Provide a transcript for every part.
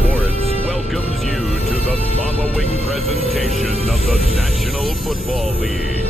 Sports welcomes you to the following presentation of the National Football League.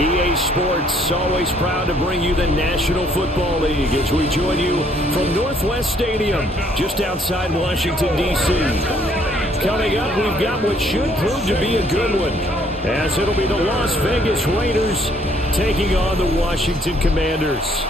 EA Sports, always proud to bring you the National Football League as we join you from Northwest Stadium, just outside Washington, D.C. Coming up, we've got what should prove to be a good one, as it'll be the Las Vegas Raiders taking on the Washington Commanders.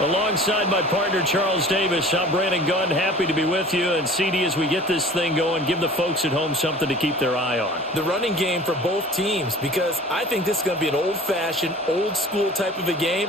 Alongside my partner, Charles Davis, I'm Brandon Gunn. Happy to be with you. And, CD, as we get this thing going, give the folks at home something to keep their eye on. The running game for both teams, because I think this is going to be an old-fashioned, old-school type of a game.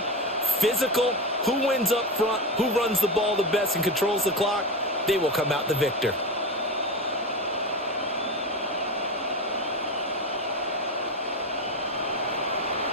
Physical, who wins up front, who runs the ball the best and controls the clock, they will come out the victor.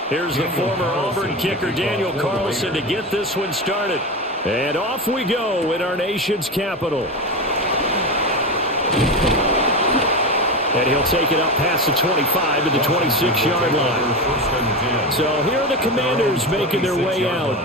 Here's the former Auburn kicker, Daniel Carlson, to get this one started. And off we go in our nation's capital. And he'll take it up past the 25 to the 26-yard line. So here are the Commanders making their way out.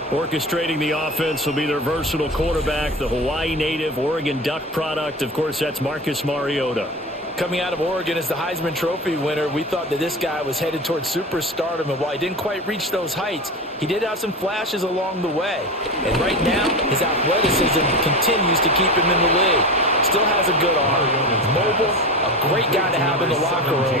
Orchestrating the offense will be their versatile quarterback, the Hawaii native, Oregon Duck product. Of course, that's Marcus Mariota. Coming out of Oregon as the Heisman Trophy winner, we thought that this guy was headed towards superstardom, and while he didn't quite reach those heights, he did have some flashes along the way. And right now, his athleticism continues to keep him in the league. Still has a good arm, mobile, a great guy to have in the locker room.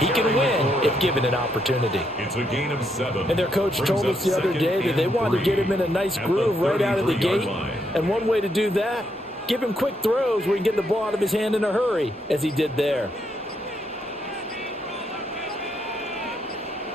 He can win if given an opportunity. It's a gain of 7. And their coach told us the other day that they wanted to get him in a nice groove right out of the gate. And one way to do that, give him quick throws where he can get the ball out of his hand in a hurry, as he did there.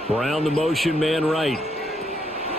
Brown the motion man right.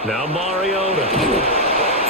Now Mariota.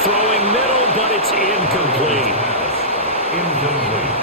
Throwing middle, but it's incomplete. Incomplete.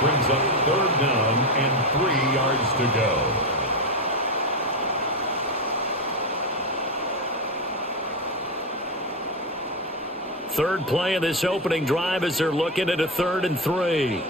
Brings up 3rd down and 3 yards to go. Third play of this opening drive as they're looking at a 3rd and 3.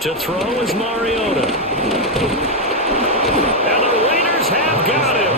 To throw is Mariota. And the Raiders have got him.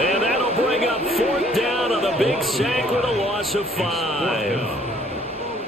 And that'll bring up 4th down on the big sack with a loss of 5.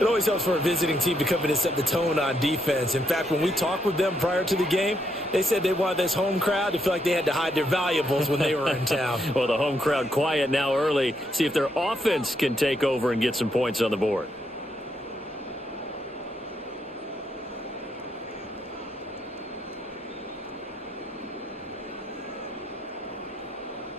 It always helps for a visiting team to come in and set the tone on defense. In fact, when we talked with them prior to the game, they said they wanted this home crowd to feel like they had to hide their valuables when they were in town. Well, the home crowd quiet now early. See if their offense can take over and get some points on the board.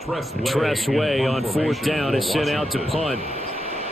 Tressway on 4th down is sent out to punt.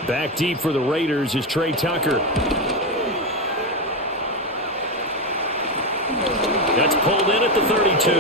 Back deep for the Raiders is Trey Tucker. That's pulled in at the 32.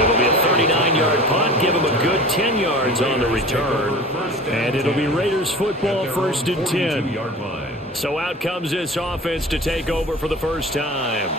It'll be a 39-yard punt. Give him a good 10 yards on the return. And it'll be Raiders football 1st and 10. So out comes this offense to take over for the first time.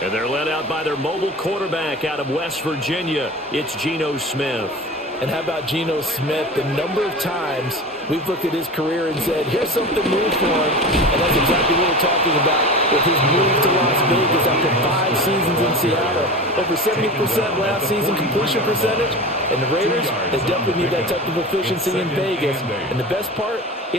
And they're led out by their mobile quarterback out of West Virginia. It's Geno Smith. And how about Geno Smith? The number of times we've looked at his career and said, here's something new for him. And that's exactly what we're talking about with his move to Las Vegas after 5 seasons in Seattle. Over 70% last season completion percentage. And the Raiders, they definitely need that type of efficiency in Vegas. And the best part, he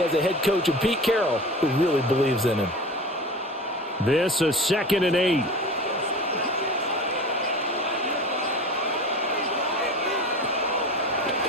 has a head coach in Pete Carroll who really believes in him. This a 2nd and 8.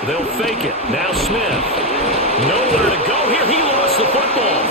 They'll fake it. Now Smith. Nowhere to go here. He lost the football.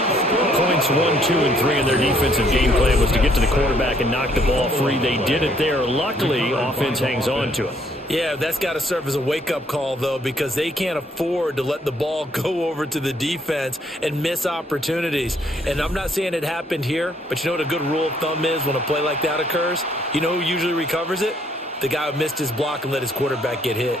Points 1, 2, and 3 in their defensive game plan was to get to the quarterback and knock the ball free. They did it there. Luckily, offense hangs on to it. Yeah, that's got to serve as a wake-up call, though, because they can't afford to let the ball go over to the defense and miss opportunities. And I'm not saying it happened here, but you know what a good rule of thumb is when a play like that occurs? You know who usually recovers it? The guy who missed his block and let his quarterback get hit.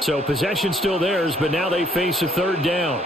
So possession still theirs, but now they face a 3rd down.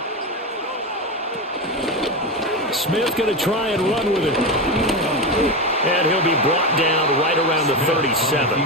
Smith going to try and run with it. And he'll be brought down right around the 37.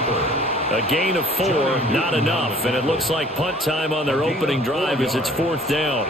A gain of 4, not enough. And it looks like punt time on their opening drive as it's 4th down.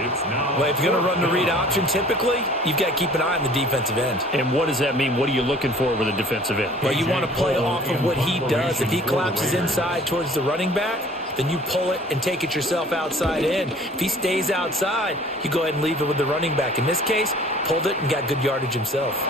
Well, if you're going to run the read option, typically, you've got to keep an eye on the defensive end. And what does that mean? What are you looking for with a defensive end? Well, you want to play off of what he does. If he collapses inside towards the running back, then you pull it and take it yourself outside in. If he stays outside, you go ahead and leave it with the running back. In this case, pulled it and got good yardage himself.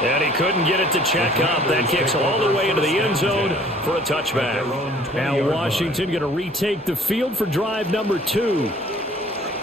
And he couldn't get it to check up. That kicks all the way into the end zone for a touchback. Now Washington going to retake the field for drive number 2.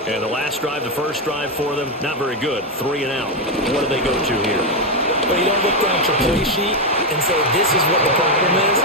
And the last drive, the first drive for them, not very good. 3 and out. What do they go to here? Well, you don't look down at your play sheet and say, this is what the problem is.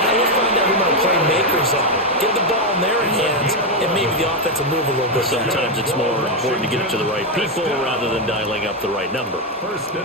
Now let's find out who my playmakers are. Get the ball in their hands, and maybe the offense will move a little bit. Sometimes it's more important to get it to the right people rather than dialing up the right number.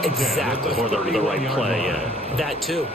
Exactly. Or the right play, yeah. That too.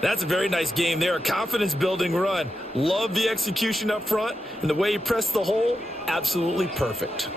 That's a very nice game there. A confidence-building run. Love the execution up front, and the way he pressed the hole, absolutely perfect.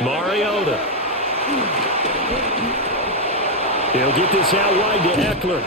Mariota. He'll get this out wide to Eckler.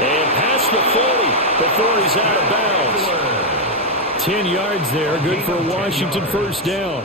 And past the 40 before he's out of bounds. 10 yards there. Good for a Washington first down.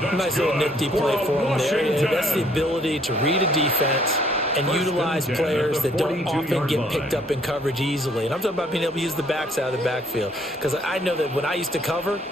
Nice little nifty play for him there. That's the ability to read a defense and utilize players that don't often get picked up in coverage easily. And I'm talking about being able to use the backs out of the backfield. Because I know that when I used to cover,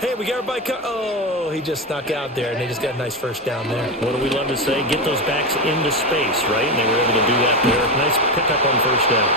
hey, we got everybody oh, he just snuck out there, and they just got a nice first down there. What do we love to say? Get those backs into space, right? And they were able to do that there. Nice pickup on first down.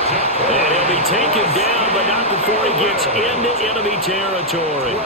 And he'll be taken down, but not before he gets into enemy territory.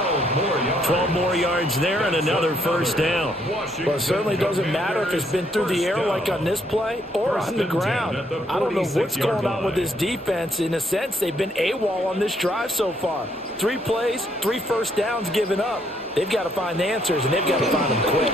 12 more yards there and another first down. Well, it certainly doesn't matter if it's been through the air like on this play or on the ground. I don't know what's going on with this defense. In a sense, they've been AWOL on this drive so far. 3 plays, 3 first downs given up. They've got to find the answers, and they've got to find them quick.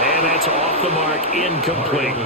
And that's off the mark, incomplete.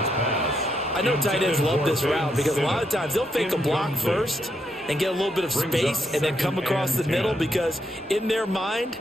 I know tight ends love this route because a lot of times they'll fake a block first and get a little bit of space and then come across the middle because in their mind,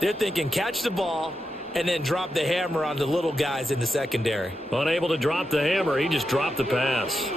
they're thinking catch the ball and then drop the hammer on the little guys in the secondary. Unable to drop the hammer, he just dropped the pass.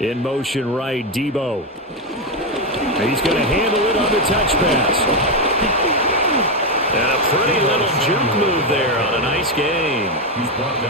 In motion right, Debo. He's going to handle it on the touch pass. And a pretty little juke move there on a nice game.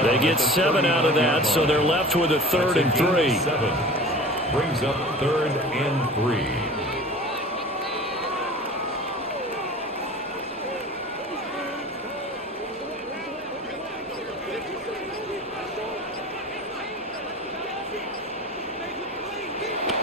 They get 7 out of that, so they're left with a 3rd and 3. Brings up 3rd and 3.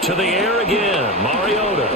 To the air again, Mariota.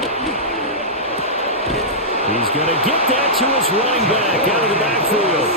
He's going to get that to his running back out of the backfield.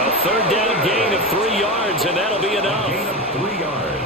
A 3rd down gain of 3 yards, and that'll be enough. Gain of 3 yards.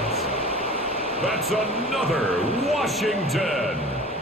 That's another Washington.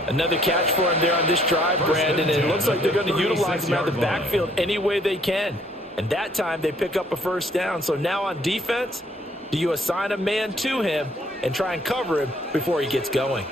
Another catch for him there on this drive, Brandon, and it looks like they're going to utilize him out of the backfield any way they can. And that time they pick up a first down. So now on defense, do you assign a man to him and try and cover him before he gets going?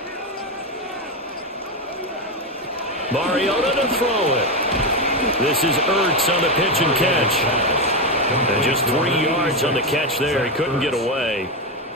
Mariota to throw it. This is Ertz on the pitch and catch. And just 3 yards on the catch there. He couldn't get away.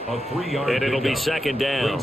And it'll be 2nd down.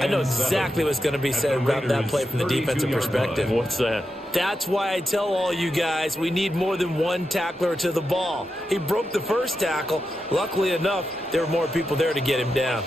I know exactly what's going to be said about that play from the defensive perspective. What's that? That's why I tell all you guys we need more than one tackler to the ball. He broke the first tackle. Luckily enough, there were more people there to get him down.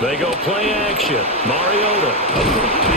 They go play action. Mariota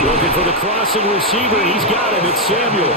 looking for the crossing receiver. He's got it. It's Samuel.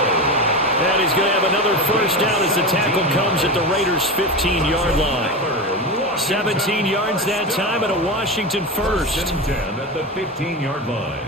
And he's going to have another first down as the tackle comes at the Raiders' 15-yard line. 17 yards that time and a Washington first. 10 at the 15-yard line.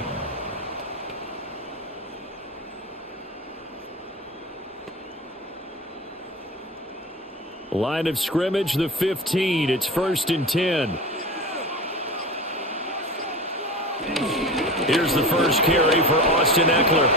Line of scrimmage, the 15. It's 1st and 10. Here's the first carry for Austin Eckler.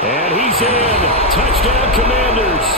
And he's in. Touchdown, Commanders.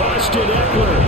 Austin Eckler,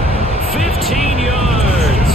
15 yards.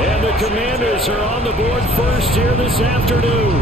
And the Commanders are on the board first here this afternoon.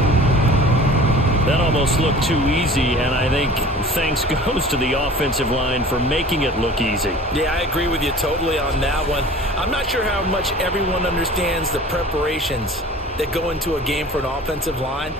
That almost looked too easy, and I think thanks goes to the offensive line for making it look easy. Yeah, I agree with you totally on that one. I'm not sure how much everyone understands the preparations that go into a game for an offensive line,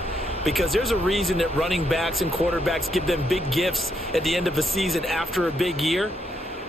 because there's a reason that running backs and quarterbacks give them big gifts at the end of a season after a big year.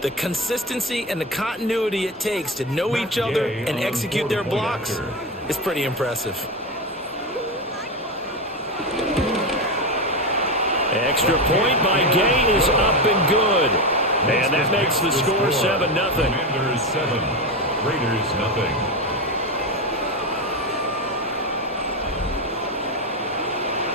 The consistency and the continuity it takes to know each other and execute their blocks is pretty impressive. Extra point by Gay is up and good. And that makes the score 7-0. Commanders 7, Raiders nothing.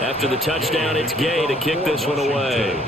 After the touchdown, it's Gay to kick this one away.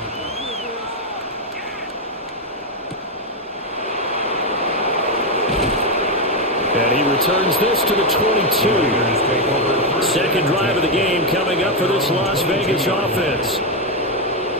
And he returns this to the 22. Second drive of the game coming up for this Las Vegas offense.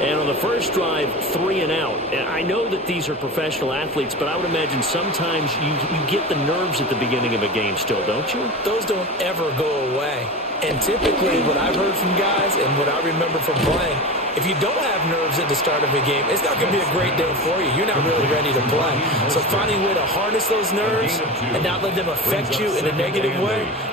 And on the first drive, 3 and out. And I know that these are professional athletes, but I would imagine sometimes you get the nerves at the beginning of a game still, don't you? Those don't ever go away. And typically what I've heard from guys and what I remember from playing, if you don't have nerves at the start of a game, it's not going to be a great day for you. You're not really ready to play. So finding a way to harness those nerves and not let them affect you in a negative way,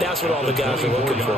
that's what all the guys are looking for.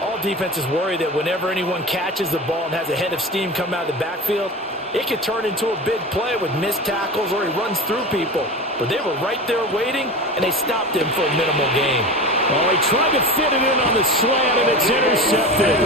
All defenses worry that whenever anyone catches the ball and has a head of steam come out of the backfield, it could turn into a big play with missed tackles or he runs through people. But they were right there waiting, and they stopped him for a minimal gain. Oh, he tried to fit it in on the slant, and it's intercepted.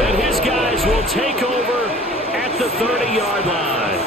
And his guys will take over at the 30-yard line.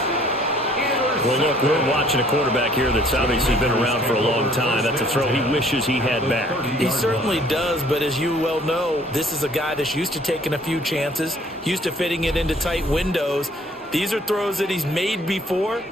Well, look, we're watching a quarterback here that's obviously been around for a long time. That's a throw he wishes he had back. He certainly does, but as you well know, this is a guy that's used to taking a few chances, used to fitting it into tight windows. These are throws that he's made before.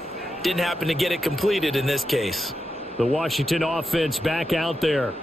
Didn't happen to get it completed in this case. The Washington offense back out there.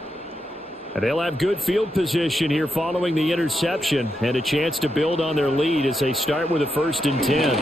And they'll have good field position here following the interception and a chance to build on their lead as they start with a 1st and 10.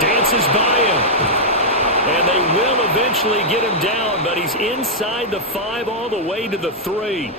Dances by him. And they will eventually get him down, but he's inside the 5 all the way to the 3.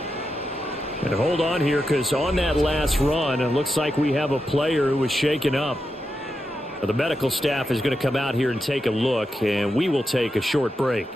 And hold on here, because on that last run, it looks like we have a player who was shaken up. The medical staff is going to come out here and take a look, and we will take a short break.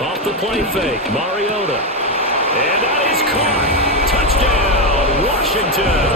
Off the play fake, Mariota. And that is caught. Touchdown, Washington.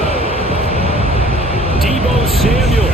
Debo Samuel,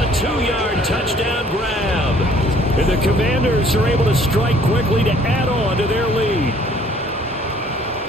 a 2-yard touchdown grab. And the Commanders are able to strike quickly to add on to their lead.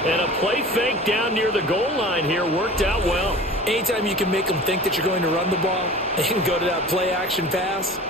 And a play fake down near the goal line here worked out well. Anytime you can make them think that you're going to run the ball and go to that play-action pass,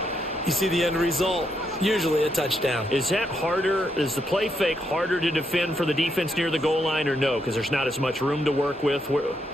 you see the end result. Usually a touchdown. Is that harder? Is the play fake harder to defend for the defense near the goal line or no? Because there's not as much room to work with?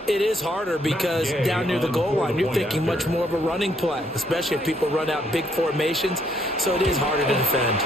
It is harder because down near the goal line, you're thinking much more of a running play, especially if people run out big formations. So it is harder to defend.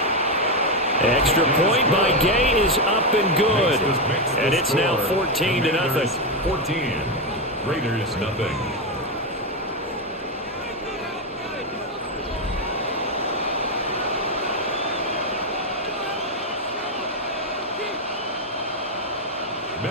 Extra point by Gay is up and good. And it's now 14-0. 14. Raiders nothing.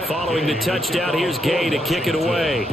Following the touchdown, here's Gay to kick it away.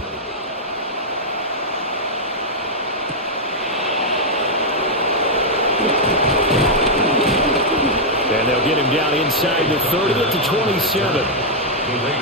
And they'll get him down inside the 30 at the 27.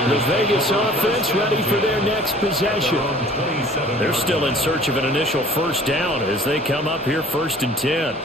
The Vegas offense ready for their next possession. They're still in search of an initial first down as they come up here 1st and 10.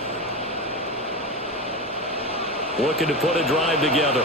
Looking to put a drive together.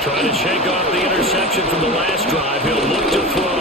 Trying to shake off the interception from the last drive. He'll look to throw.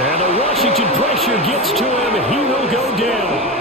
And the Washington pressure gets to him. He will go down.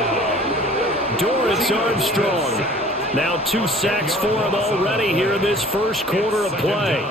Dorrance Armstrong. Now 2 sacks for him already here in this first quarter of play.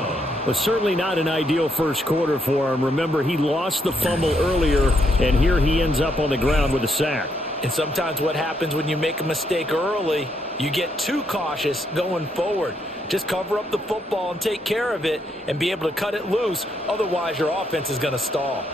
But certainly not an ideal first quarter for him. Remember, he lost the fumble earlier, and here he ends up on the ground with a sack. And sometimes what happens when you make a mistake early, you get too cautious going forward. Just cover up the football and take care of it and be able to cut it loose. Otherwise, your offense is going to stall.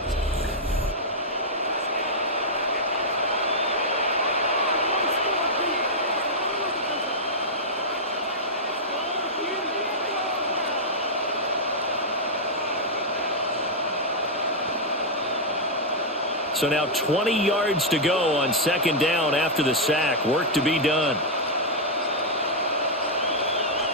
So now 20 yards to go on second down after the sack. Work to be done.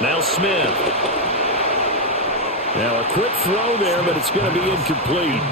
Now Smith. Now a quick throw there, but it's going to be incomplete.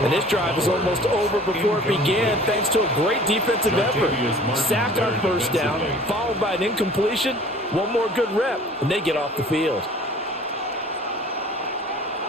And this drive is almost over before it began thanks to a great defensive effort. Sack on first down, followed by an incompletion. One more good rep, and they get off the field.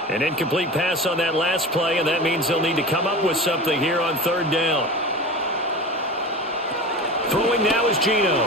An incomplete pass on that last play, and that means they'll need to come up with something here on third down. Throwing now is Geno.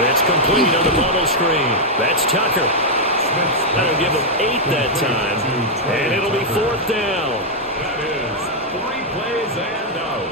It's complete on the bubble screen. That's Tucker. That'll give him 8 that time, and it'll be fourth down. That is 3 plays and out.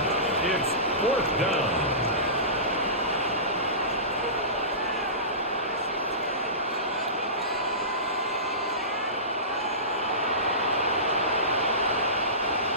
It's fourth down.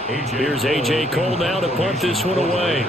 Here's A.J. Cole now to punt this one away.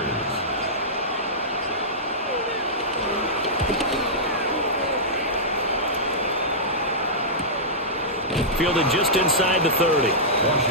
Fielded just inside the 30.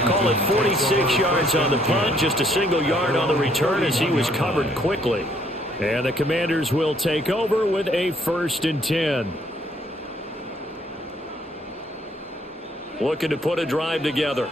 Call it 46 yards on the punt, just a single yard on the return as he was covered quickly. And the Commanders will take over with a 1st and 10. Looking to put a drive together.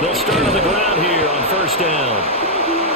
They'll start on the ground here on first down.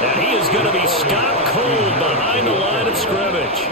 And he is going to be stopped cold behind the line of scrimmage.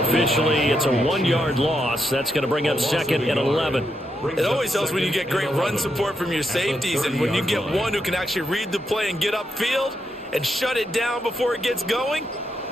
Officially, it's a 1-yard loss. That's going to bring up 2nd and 11. It always helps when you get great run support from your safeties, and when you get one who can actually read the play and get upfield and shut it down before it gets going,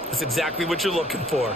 that's exactly what you're looking for.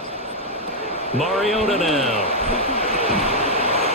Mariota now.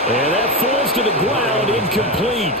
And that falls to the ground, incomplete.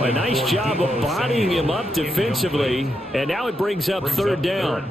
A nice job of bodying him up defensively. And now it brings up third down.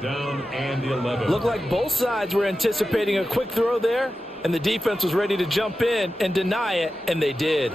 Looked like both sides were anticipating a quick throw there, and the defense was ready to jump in and deny it, and they did.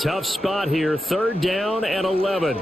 Tough spot here, third down and 11.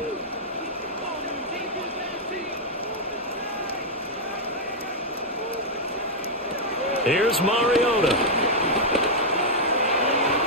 Here's Mariota.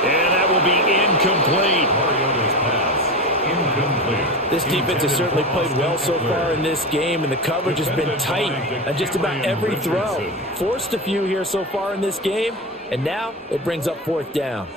And that will be incomplete. Mariota's pass, incomplete. This defense has certainly played well so far in this game, and the coverage has been tight on just about every throw. Forced a few here so far in this game, and now it brings up fourth down.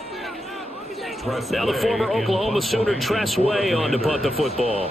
Now the former Oklahoma Sooner Tress Way on to punt the football.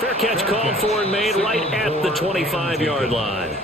Fair catch called for and made right at the 25-yard line.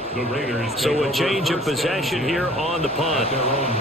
So a change of possession here on the punt.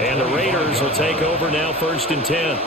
And the Raiders will take over now, 1st and 10.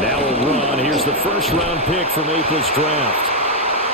Now a run. Here's the first-round pick from April's draft.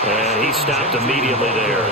And he stopped immediately there.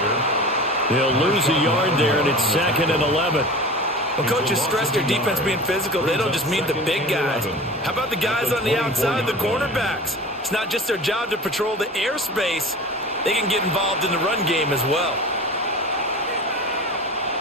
They'll lose a yard there, and it's 2nd and 11. When coaches stress their defense being physical, they don't just mean the big guys. How about the guys on the outside, the cornerbacks? It's not just their job to patrol the airspace. They can get involved in the run game as well.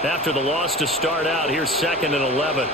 After the loss to start out, here's 2nd and 11.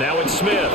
Now it's Smith.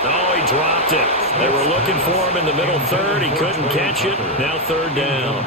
Oh, he dropped it. They were looking for him in the middle third. He couldn't catch it. Now third down.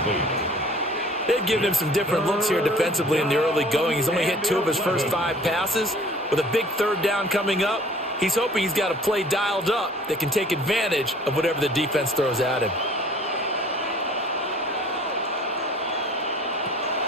They've given him some different looks here defensively in the early going. He's only hit 2 of his first 5 passes. With a big third down coming up, he's hoping he's got a play dialed up that can take advantage of whatever the defense throws at him.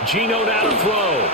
Geno now to throw.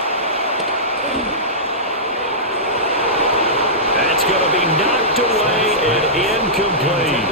That's going to be knocked away and incomplete.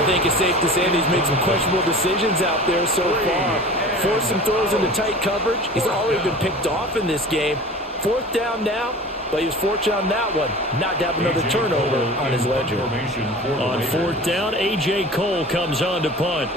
I think it's safe to say that he's made some questionable decisions out there so far. Forced some throws into tight coverage. He's already been picked off in this game. 4th down now, but he was fortunate on that one. Not to have another turnover on his ledger. On 4th down, A.J. Cole comes on to punt.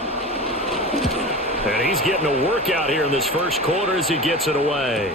And he's getting a workout here in this first quarter as he gets it away.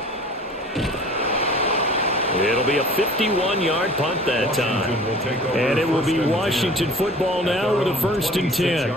It'll be a 51-yard punt that time. And it will be Washington football now with a 1st and 10.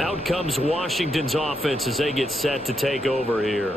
Out comes Washington's offense as they get set to take over here.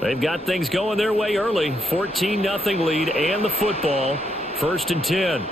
They've got things going their way early. 14-0 lead and the football. 1st and 10.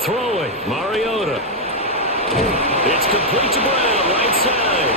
Throwing, Mariota. It's complete to Brown, right side.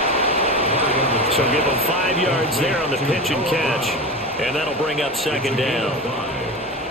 So give him 5 yards there on the pitch and catch. And that'll bring up 2nd down.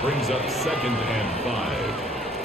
Brings up 2nd and 5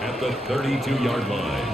at the 32-yard line.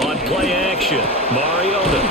On play action, Mariota.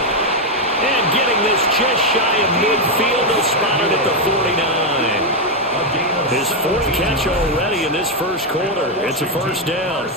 And getting this just shy of midfield. They'll spot it at the 49. His 4th catch already in this first quarter. It's a 1st down.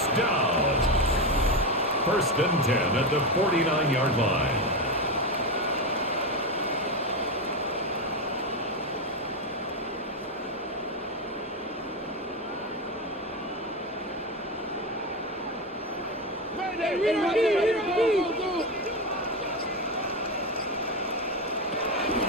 1st and 10 at the 49-yard line.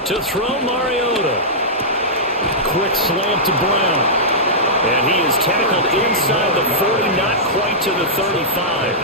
To throw, Mariota. Quick slant to Brown. And he is tackled inside the 40, not quite to the 35.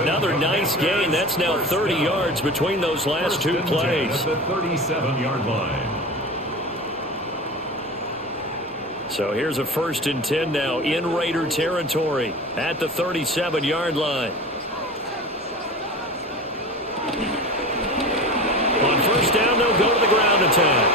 Another nice gain. That's now 30 yards between those last 2 plays. At the 37-yard line. So here's a 1st and 10 now in Raider territory at the 37-yard line. On 1st down, they'll go to the ground attack.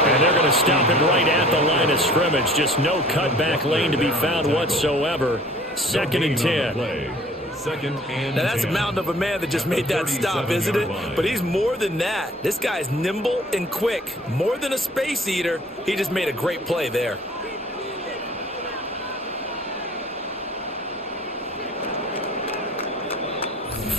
And they're going to stop him right at the line of scrimmage. Just no cutback lane to be found whatsoever. 2nd and 10. 2nd and now that's 10. a mountain of a man that just made that stop, isn't it? But he's more than that. This guy's nimble and quick. More than a space eater. He just made a great play there.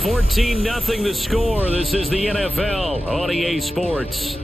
$14-0 the score. This is the NFL on EA Sports.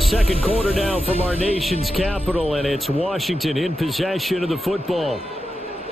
Second quarter now from our nation's capital, and it's Washington in possession of the football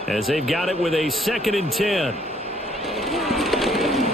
as they've got it with a 2nd and 10.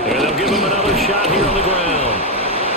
And they'll give him another shot here on the ground.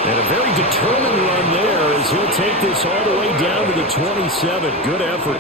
And a very determined run there as he'll take this all the way down to the 27. Good effort.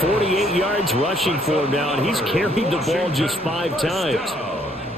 48 yards rushing for him now, and he's carried the ball just 5 times.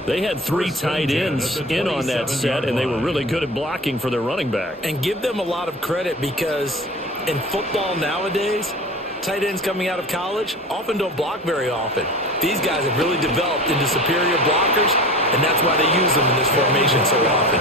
They had 3 tight ends in on that set, and they were really good at blocking for their running back. And give them a lot of credit because in football nowadays, tight ends coming out of college often don't block very often. These guys have really developed into superior blockers, and that's why they use them in this formation so often.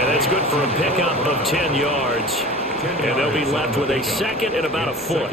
And that's good for a pickup of 10 yards. And they'll be left with a 2nd and about a foot.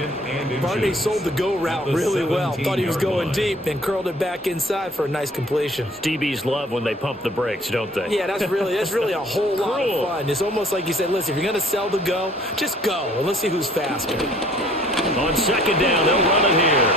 Varney sold the go route really well. Thought he was going deep, then curled it back inside for a nice completion. DBs love when they pump the brakes, don't they? Yeah, that's really a whole lot of fun. It's almost like you said, listen, if you're going to sell the go, just go, and let's see who's faster. On 2nd down, they'll run it here.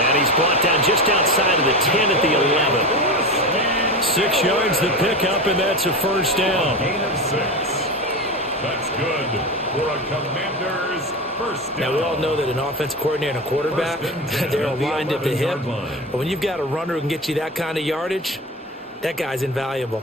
And he's brought down just outside of the 10 at the 11. 6 yards the pickup, and that's a 1st down. Gain of 6. That's good for a Commander's 1st down. Now, we all know that an offensive coordinator and a quarterback, they're aligned at the hip. But when you've got a runner who can get you that kind of yardage, that guy's invaluable.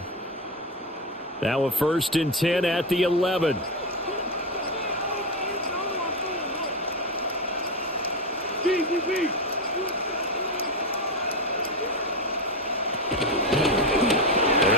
Now a 1st and 10 at the 11. And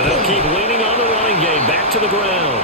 they'll keep leaning on the running game. Back to the ground.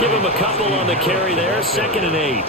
Give him a couple on the carry there. 2nd and 8.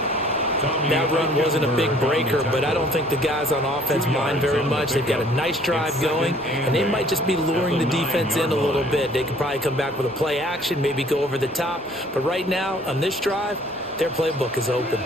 That run wasn't a big breaker, but I don't think the guys on offense mind very much. They've got a nice drive going, and they might just be luring the defense in a little bit. They could probably come back with a play action, maybe go over the top. But right now, on this drive, their playbook is open.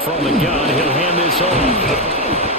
From the gun, he'll hand this off.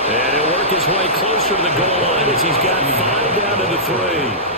And he'll work his way closer to the goal line as he's got 5 down to the 3.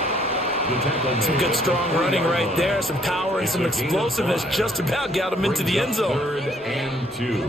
Some good strong running right there. Some power and some explosiveness just about got him into the end zone. 3rd and 2.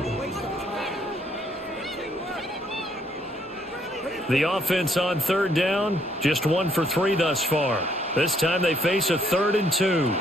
The offense on 3rd down, just 1 for 3 thus far. This time they face a 3rd and 2.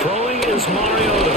Throwing is Mariota.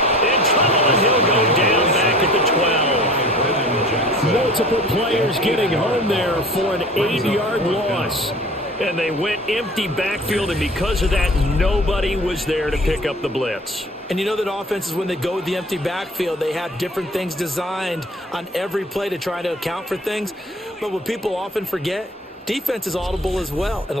In trouble, and he'll go down back at the 12. Multiple players getting home there for an 8-yard loss. And they went empty backfield, and because of that, nobody was there to pick up the blitz. And you know that offenses, when they go with the empty backfield, they have different things designed on every play to try to account for things. But what people often forget, defense is audible as well. And a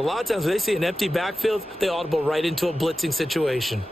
lot of times when they see an empty backfield, they audible right into a blitzing situation.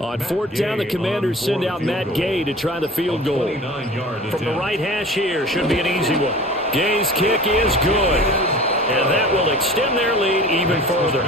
On 4th down, the Commanders send out Matt Gay to try the field goal. From the right hash here, should be an easy one. Gay's kick is good. And that will extend their lead even further.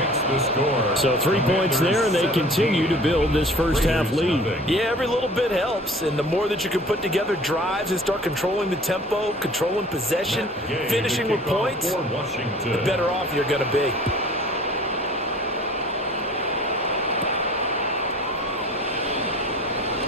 So 3 points there, and they continue to build this first half lead. Yeah, every little bit helps. And the more that you can put together drives and start controlling the tempo, controlling possession, finishing with points, the better off you're going to be.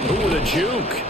Ooh, with a juke.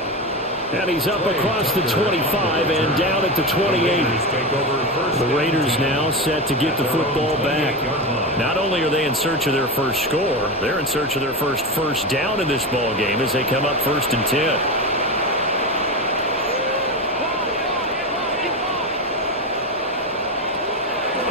And he's up across the 25 and down at the 28. The Raiders now set to get the football back. Not only are they in search of their first score, they're in search of their first down in this ball game as they come up 1st and 10.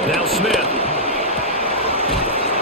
Now Smith.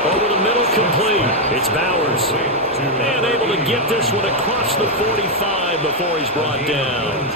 Over the middle, complete. It's Bowers. And able to get this one across the 45 before he's brought down.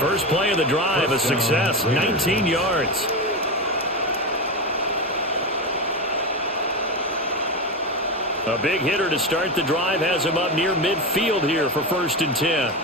First play of the drive, a success, 19 yards. A big hitter to start the drive has him up near midfield here for 1st and 10.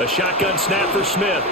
A shotgun snap for Smith.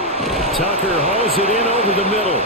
Tucker hauls it in over the middle.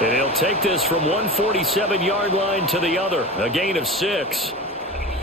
And he'll take this from 147-yard line to the other. A gain of 6.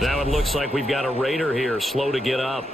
Now it looks like we've got a Raider here, slow to get up.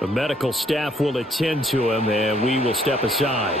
The medical staff will attend to him, and we will step aside.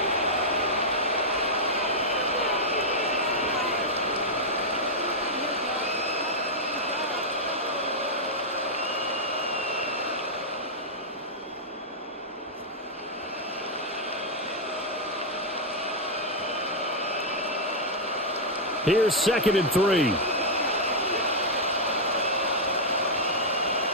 Here's 2nd and 3.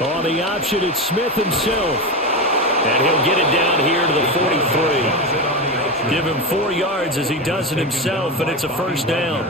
On the option, it's Smith himself. And he'll get it down here to the 43. Give him 4 yards as he does it himself, and it's a 1st down.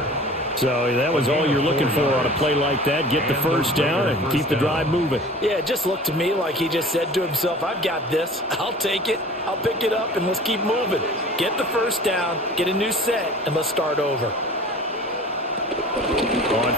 So that was all you're looking for on a play like that. Get the 1st down and keep the drive moving. Yeah, it just looked to me like he just said to himself, I've got this. I'll take it. I'll pick it up, and let's keep moving. Get the 1st down, get a new set, and let's start over. On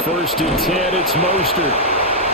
1st and 10, it's Mostert.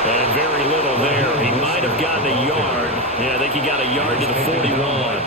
And very little there. He might have gotten a yard. Yeah, I think he got a yard to the 41.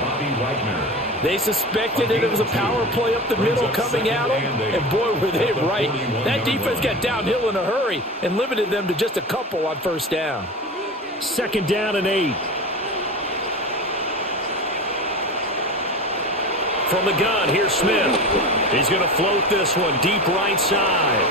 They suspected it was a power play up the middle coming at them, and boy, were they right. That defense got downhill in a hurry and limited them to just a couple on 1st down. 2nd down and 8. From the gun, here's Smith. He's going to float this one deep right side.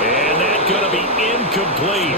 And that's going to be incomplete.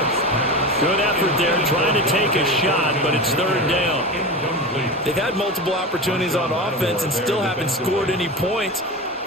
Good effort there trying to take a shot, but it's 3rd down. They've had multiple opportunities on offense and still haven't scored any points.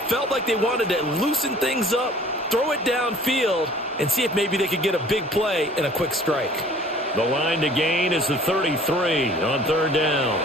Felt like they wanted to loosen things up, throw it downfield, and see if maybe they could get a big play and a quick strike. The line to gain is the 33 on 3rd down.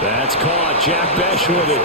That's caught. Jack Besh with it.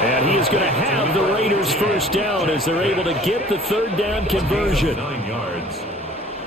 And he is going to have the Raiders first down as they're able to get the third down conversion. 9 yards.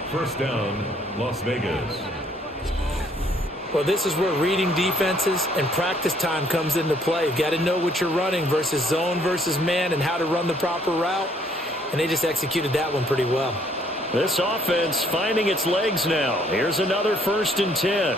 First down, Las Vegas. Well, this is where reading defenses and practice time comes into play. You've got to know what you're running versus zone versus man and how to run the proper route. And they just executed that one pretty well. This offense finding its legs now. Here's another 1st and 10.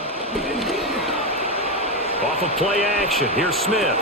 Off of play action. Here's Smith.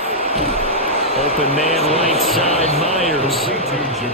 Open man right side, Myers.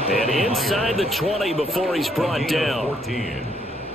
And inside the 20 before he's brought down.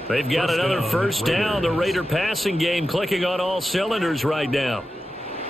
They've got another first down. The Raider passing game clicking on all cylinders right now.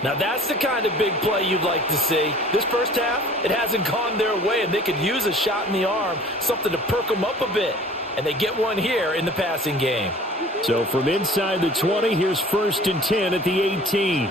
Now that's the kind of big play you'd like to see. This first half, it hasn't gone their way, and they could use a shot in the arm, something to perk them up a bit. And they get one here in the passing game. So from inside the 20, here's 1st and 10 at the 18.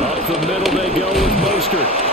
Up the middle they go with Mostert.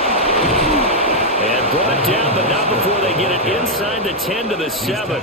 And brought down, but not before they get it inside the 10 to the 7.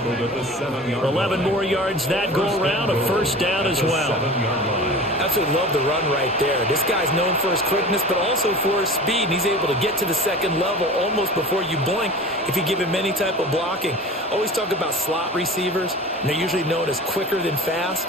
11 more yards that go around, a first down as well. Absolutely love the run right there. This guy's known for his quickness, but also for his speed. And he's able to get to the second level almost before you blink if you give him any type of blocking. Always talk about slot receivers, and they're usually known as quicker than fast.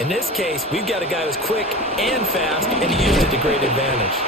In this case, we've got a guy who's quick and fast, and he used it to great advantage.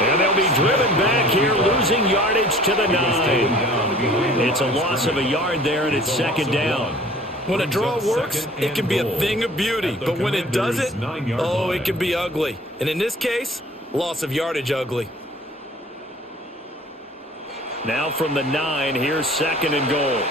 And they'll be driven back here, losing yardage to the 9. It's a loss of a yard there, and it's 2nd down. When a draw works, it can be a thing of beauty. But when it doesn't, oh, it can be ugly. And in this case, loss of yardage ugly. Now from the 9, here's 2nd and goal.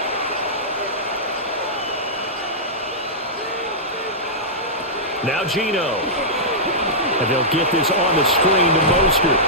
Now Geno. And they'll get this on the screen to Mostert.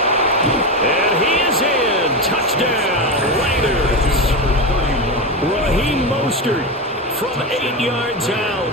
And he is in. Touchdown, Raiders. Raheem Mostert from 8 yards out.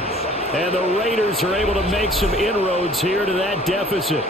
And the Raiders are able to make some inroads here to that deficit.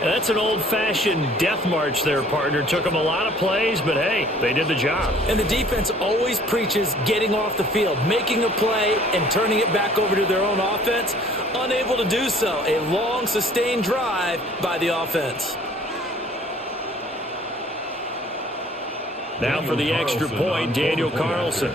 And that's an old-fashioned death march there, partner. Took them a lot of plays, but hey, they did the job. And the defense always preaches getting off the field, making a play, and turning it back over to their own offense. Unable to do so. A long, sustained drive by the offense. Now for the extra point, Daniel Carlson.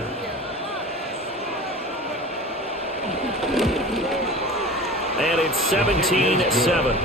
And it's 17-7.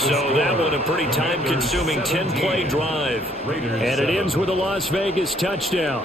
So that one a pretty time-consuming 10-play drive. And it ends with a Las Vegas touchdown.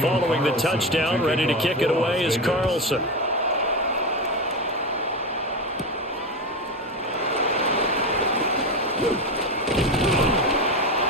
Following the touchdown, ready to kick it away is Carlson.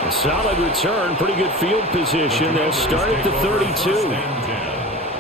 A solid return, pretty good field position. They'll start at the 32.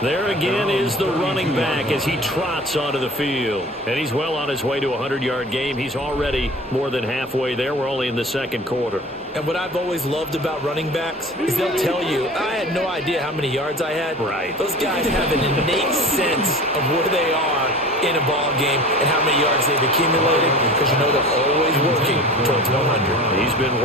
There again is the running back as he trots onto the field. And he's well on his way to a 100-yard game. He's already more than halfway there. We're only in the 2nd quarter. And what I've always loved about running backs is they'll tell you, I had no idea how many yards I had. Right. Those guys have an innate sense of where they are in a ball game and how many yards they've accumulated because you know they're always working towards 100. He's been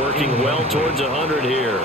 working well towards 100 here.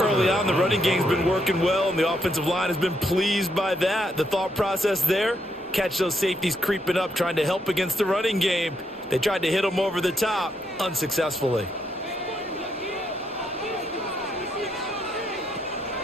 Early on, the running game's been working well, and the offensive line has been pleased by that. The thought process there, catch those safeties creeping up, trying to help against the running game. They tried to hit them over the top, unsuccessfully.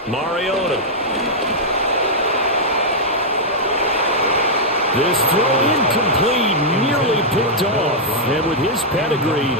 Mariota. This throw incomplete, nearly picked off. And with his pedigree,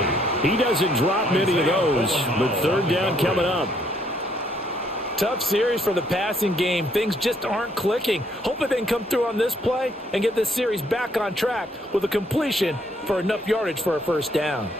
he doesn't drop many of those. But 3rd down coming up. Tough series for the passing game. Things just aren't clicking. Hopefully they can come through on this play and get this series back on track with a completion for enough yardage for a first down.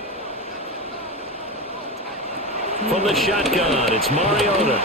From the shotgun, it's Mariota.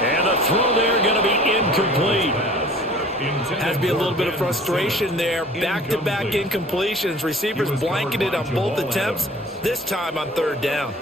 And the throw there going to be incomplete. Has to be a little bit of frustration there. Back-to-back incompletions. Receivers blanketed on both attempts, this time on 3rd down.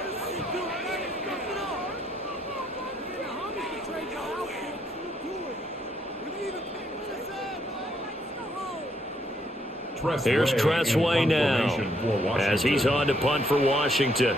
Here's Tressway in punt now formation for Washington. as he's on to punt for Washington.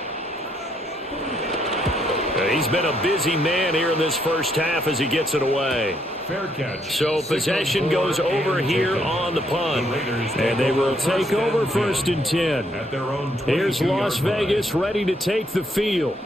He's been a busy man here in this first half as he gets it away. Fair catch. So possession goes over here on the punt. And they will take over 1st and 10. At their own Here's 22-yard Las line. Vegas ready to take the field.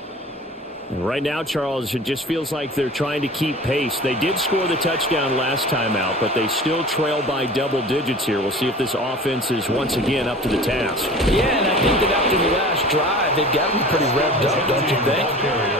Right now, Charles, it just feels like they're trying to keep pace. They did score the touchdown last time out, but they still trail by double digits here. We'll see if this offense is once again up to the task. Yeah, and I think that after the last drive, they've got to be pretty revved up, don't you think?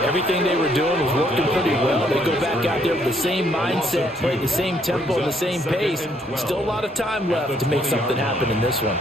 Everything they were doing was working pretty well. They go back out there with the same mindset, play the same tempo and the same pace. Still a lot of time left to make something happen in this one.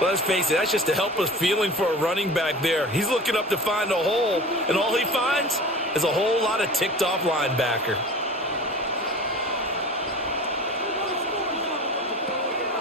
Well, let's face it, that's just a helpless feeling for a running back there. He's looking up to find a hole, and all he finds is a whole lot of ticked-off linebacker.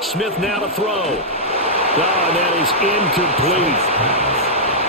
Smith now to throw. Oh, and that is incomplete.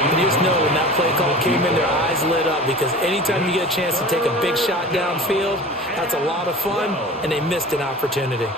You just know when that play call came in, their eyes lit up because anytime you get a chance to take a big shot downfield, that's a lot of fun, and they missed an opportunity.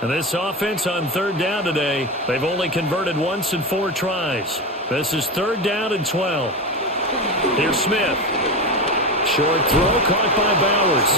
And this offense on 3rd down today, they've only converted once in 4 tries. This is 3rd down and 12. Here's Smith. Short throw caught by Bowers.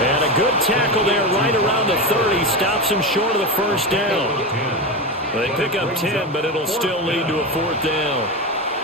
And a good tackle there right around the 30. Stops him short of the 1st down. They pick up 10, but it'll still lead to a 4th down.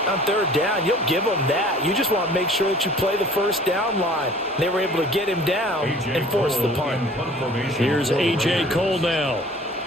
On 3rd down, you'll give them that. You just want to make sure that you play the 1st down line. They were able to get him down and force the punt. Here's A.J. Cole now.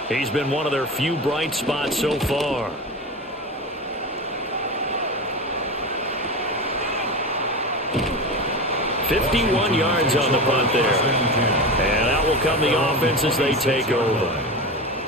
He's been one of their few bright spots so far. $51 yards on the punt there. And out will come the offense as they take over.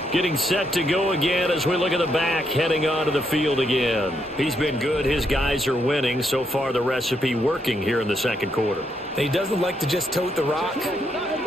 Getting set to go again as we look at the back, heading onto the field again. He's been good. His guys are winning. So far, the recipe working here in the 2nd quarter. He doesn't like to just tote the rock.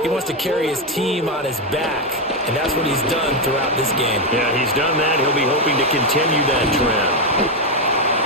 He wants to carry his team on his back, and that's what he's done throughout this game. Yeah, he's done that. He'll be hoping to continue that trend.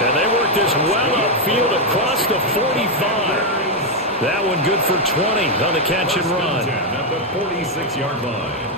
And they work this well upfield across the 45. That one good for 20 on the catch and run. At the 46-yard line.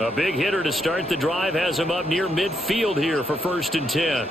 A big hitter to start the drive has him up near midfield here for 1st and 10.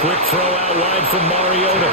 Quick throw out wide from Mariota.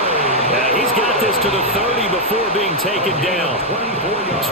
He's got this to the 30 before being taken down.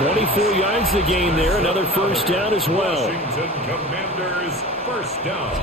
24 yards the gain there. Another 1st down as well. Washington Commanders 1st down.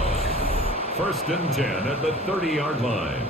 1st and 10 at the 30-yard line.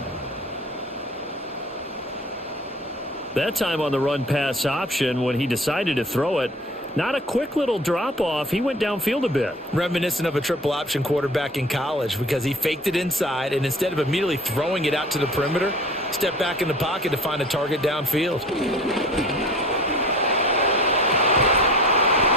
That time on the run-pass option when he decided to throw it. Not a quick little drop-off. He went downfield a bit. Reminiscent of a triple-option quarterback in college because he faked it inside, and instead of immediately throwing it out to the perimeter, stepped back in the pocket to find a target downfield.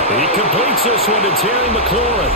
He completes this one to Terry McLaurin.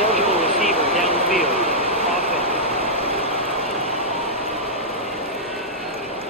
Eligible receiver downfield.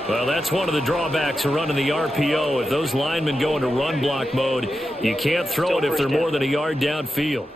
Well, that's one of the drawbacks of running the RPO. If those linemen go into run block mode, you can't throw it if they're more than a yard downfield.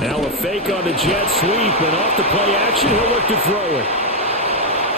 Now a fake on the jet sweep, and off the play action, he'll look to throw it.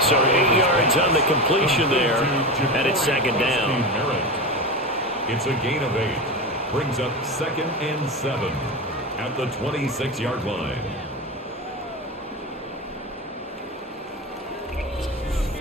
So 8 yards on the completion there, and it's 2nd down. It's a gain of 8. Brings up 2nd and 7 at the 26-yard line.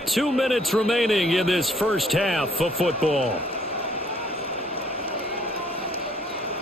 2 minutes remaining in this first half of football.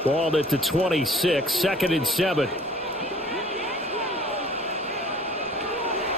Ball at the 26, 2nd and 7.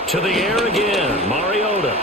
To the air again, Mariota.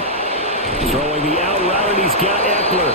Throwing the out route, and he's got Eckler.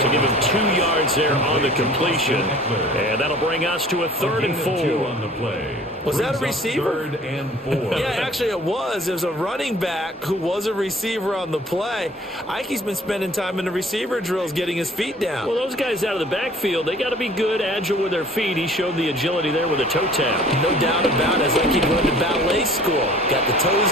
So give him 2 yards there on the completion. And that'll bring us to a 3rd and 4. On the play. Was that a receiver? 3rd and 4. Yeah, actually it was. It was a running back who was a receiver on the play. Ikey's been spending time in the receiver drills getting his feet down. Well, those guys out of the backfield, they got to be good, agile with their feet. He showed the agility there with a toe tap. No doubt about it. It's like he'd run to ballet school. Got the toes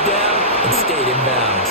down and stayed in bounds.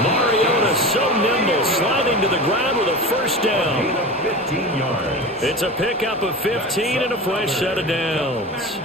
Mariota so nimble, sliding to the ground with a first down. 15 yards. It's a pickup of 15 and a fresh set of downs.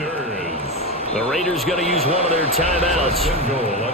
The Raiders going to use one of their timeouts.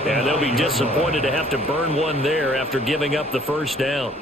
And they'll be disappointed to have to burn one there after giving up the first down.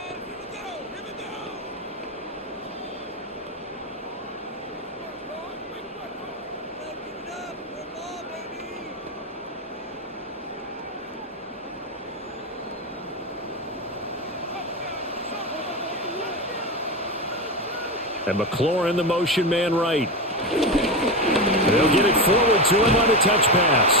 And McLaurin, the motion man right. They'll get it forward to him on a touch pass.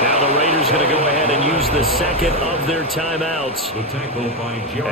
Now the Raiders going to go ahead and use the second of their timeouts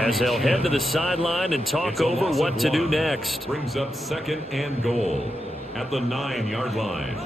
as they'll head to the sideline and talk over what to do next. Brings up 2nd and goal at the 9-yard line.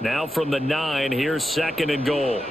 Now from the 9, here's 2nd and goal.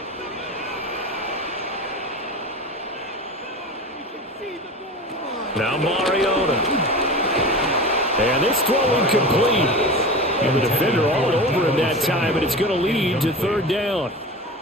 Now Mariota. And this throw incomplete. And the defender all over him that time, and it's going to lead to 3rd down.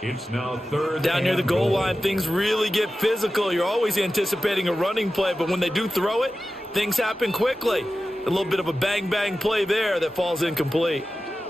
It's now 3rd down near the goal line, things really get physical. You're always anticipating a running play, but when they do throw it, things happen quickly. A little bit of a bang-bang play there that falls incomplete.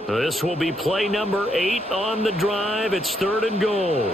This will be play number 8 on the drive. It's 3rd and goal.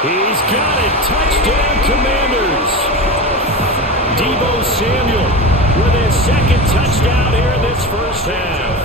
He's got it. Touchdown, Commanders. Deebo Samuel with his 2nd touchdown here in this first half.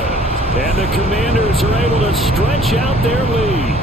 And the Commanders are able to stretch out their lead.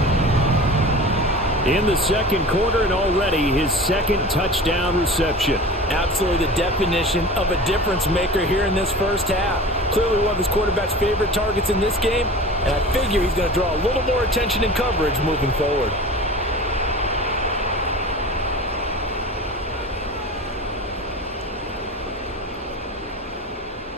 In the 2nd quarter, and already his 2nd touchdown reception. Absolutely the definition of a difference maker here in this first half. Clearly one of his quarterback's favorite targets in this game, and I figure he's going to draw a little more attention and coverage moving forward.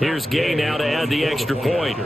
Here's Gay now to add the extra point.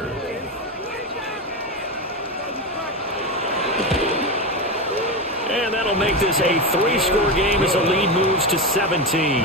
And that'll make this a 3-score game as the lead moves to 17.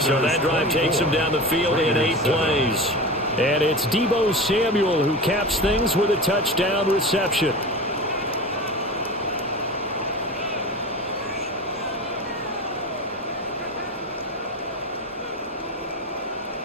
So that drive takes him down the field in 8 plays. And it's Deebo Samuel who caps things with a touchdown reception.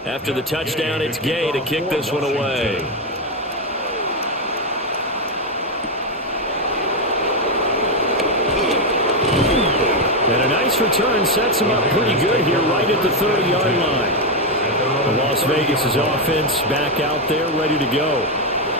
After the touchdown, it's Gay to kick this one away. And a nice return sets him up pretty good here right at the 30-yard line. The Las Vegas' offense back out there ready to go.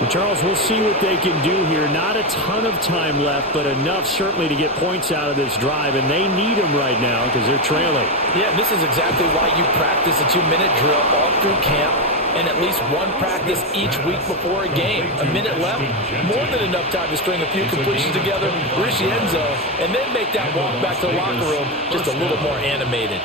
And Charles, we'll see what they can do here. Not a ton of time left, but enough certainly to get points out of this drive, and they need them right now because they're trailing. Yeah, this is exactly why you practice a 2-minute drill all through camp and at least one practice each week before a game. A minute left, more than enough time to string a few completions together, reach the end zone, and then make that walk back to the locker room just a little more animated.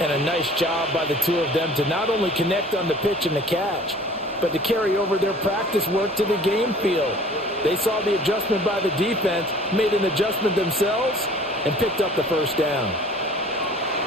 And a nice job by the two of them to not only connect on the pitch and the catch, but to carry over their practice work to the game field. They saw the adjustment by the defense, made an adjustment themselves, and picked up the first down.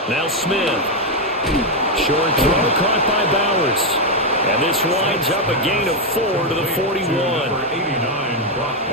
Now Smith. Short throw caught by Bowers. And this winds up a gain of 4 to the 41.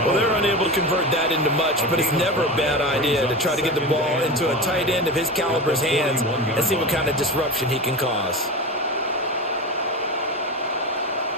Well, they're unable to convert that into much, but it's never a bad idea to try to get the ball into a tight end of his caliber's hands and see what kind of disruption he can cause.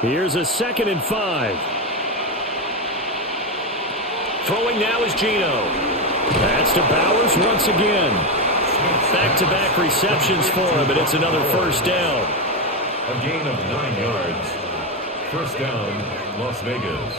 Here's a 2nd and 5. Throwing now is Geno. That's to Bowers once again. Back-to-back receptions for him, and it's another first down. A gain of 9 yards. First down, Las Vegas.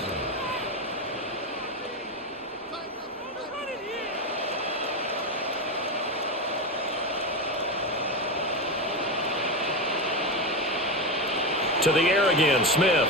To the air again, Smith.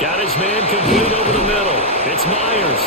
Got his man complete over the middle. It's Myers.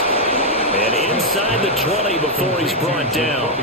And inside the 20 before he's brought down.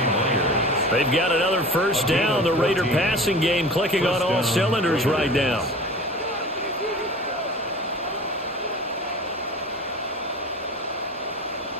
They've got another first down. The Raider passing game clicking on all cylinders right now.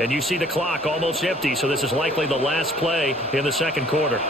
And you see the clock almost empty, so this is likely the last play in the second quarter.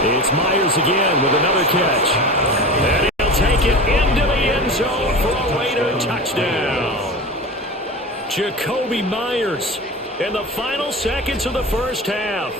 It's Myers again with another catch. And he'll take it into the end zone for a Raider touchdown. Jacoby Myers in the final seconds of the first half.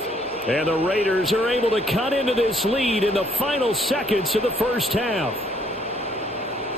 And the Raiders are able to cut into this lead in the final seconds of the first half.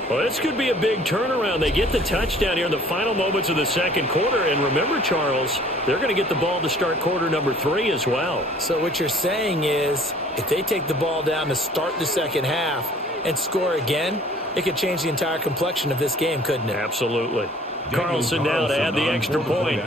Well, this could be a big turnaround. They get the touchdown here in the final moments of the second quarter. And remember, Charles, they're going to get the ball to start quarter number 3 as well. So what you're saying is if they take the ball down to start the second half and score again, it could change the entire complexion of this game, couldn't it? Absolutely. Carlson now to add the extra point.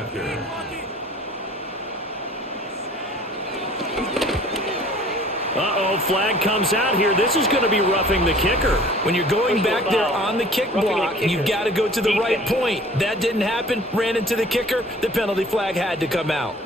Uh-oh, flag comes out here. This is going to be roughing the kicker. When you're going back there on the kick block, you've got to go to the right point. That didn't happen. Ran into the kicker. The penalty flag had to come out.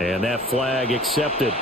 And that flag accepted.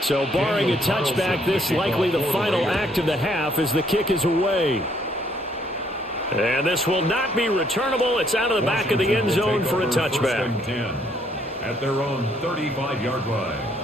So barring a touchback, this likely the final act of the half as the kick is away. And this will not be returnable. It's out of the back of the end zone for a touchback. 10 at their own 35-yard line.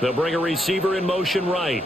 They'll bring a receiver in motion right.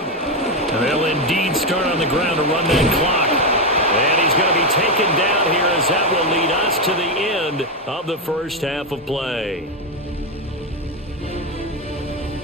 And they'll indeed start on the ground to run that clock. And he's going to be taken down here as that will lead us to the end of the first half of play.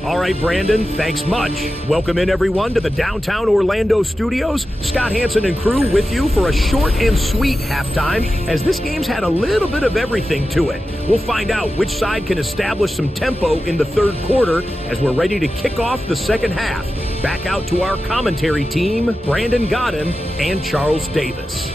All right, Brandon, thanks much. Welcome in, everyone, to the downtown Orlando studios. Scott Hansen and crew with you for a short and sweet halftime, as this game's had a little bit of everything to it. We'll find out which side can establish some tempo in the third quarter as we're ready to kick off the second half. Back out to our commentary team, Brandon Godden and Charles Davis.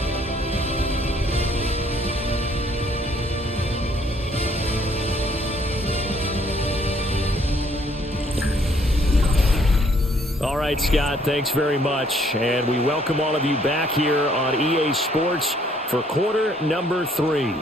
All right, Scott, thanks very much. And we welcome all of you back here on EA Sports for quarter number 3.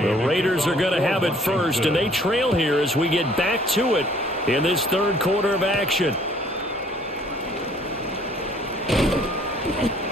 The Raiders are going to have it first, and they trail here as we get back to it in this third quarter of action.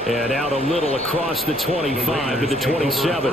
And out a little across the 25 to the 27.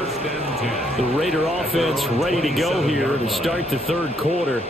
The Raider offense ready to go here to start the third quarter.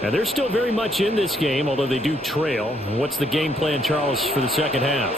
And they're still very much in this game, although they do trail. What's the game plan, Charles, for the second half?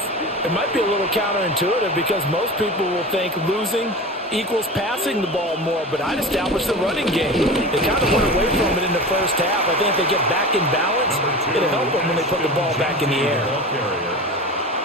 It might be a little counterintuitive because most people will think losing equals passing the ball more, but I'd establish the running game. They kind of went away from it in the first half. I think if they get back in balance, it'll help them when they put the ball back in the air.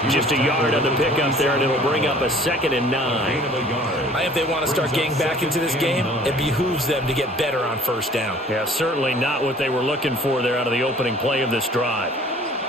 Just a yard on the pickup there, and it'll bring up a 2nd and 9. If they want to start getting back into this game, it behooves them to get better on first down. Yeah, certainly not what they were looking for there out of the opening play of this drive.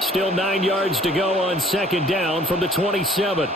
Still 9 yards to go on 2nd down from the 27.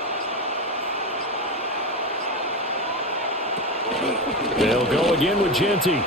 They'll go again with Genty.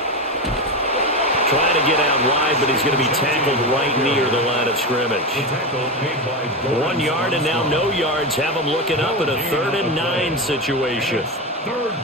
Trying to get out wide, but he's going to be tackled right near the line of scrimmage. 1 yard and now no yards. Have them looking up at a 3rd and 9 situation.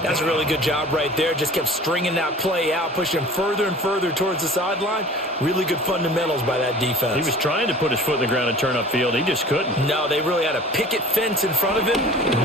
That's a really good job right there. Just kept stringing that play out, pushing further and further towards the sideline. Really good fundamentals by that defense. He was trying to put his foot in the ground and turn upfield. He just couldn't. No, they really had a picket fence in front of him.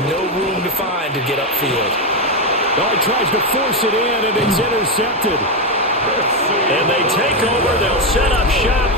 No room to find to get upfield. Oh, he tries to force it in, and it's intercepted. And they take over. They'll set up shop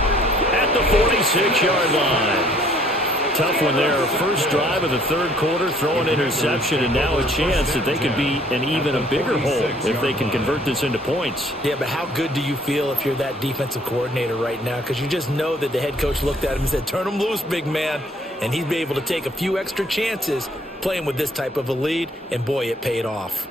at the 46-yard line. Tough one there. First drive of the third quarter, throw an interception, and now a chance that they could be in even a bigger hole if they can convert this into points. Yeah, but how good do you feel if you're that defensive coordinator right now? Because you just know that the head coach looked at him and said, turn him loose, big man. And he'd be able to take a few extra chances playing with this type of a lead, and boy, it paid off.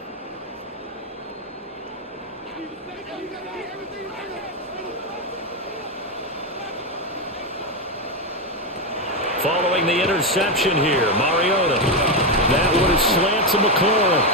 Following the interception here, Mariota. That one is slant to McLaurin.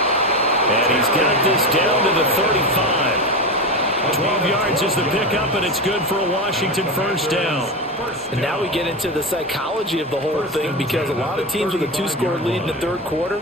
And he's got this down to the 35. 12 yards is the pickup, and it's good for a Washington first down. And now we get into the psychology of the whole thing, because a lot of teams with a 2-score lead in the third quarter,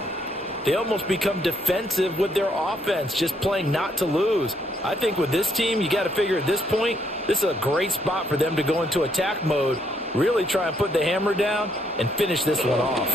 they almost become defensive with their offense, just playing not to lose. I think with this team, you got to figure at this point, this is a great spot for them to go into attack mode, really try and put the hammer down and finish this one off.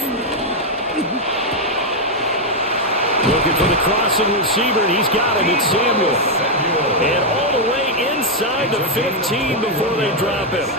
Looking for the crossing receiver, and he's got him. It's Samuel. And all the way inside the 15 before they drop him.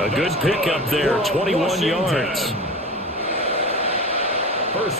A good pickup there, 21 yards.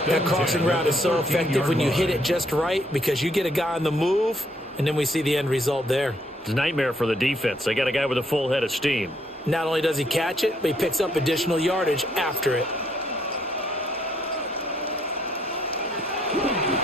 That crossing route is so effective when you hit it just right, because you get a guy on the move, and then we see the end result there. It's a nightmare for the defense. They got a guy with a full head of steam. Not only does he catch it, but he picks up additional yardage after it.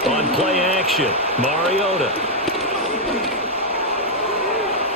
On play action, Mariota.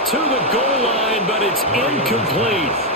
To the goal line, but it's incomplete.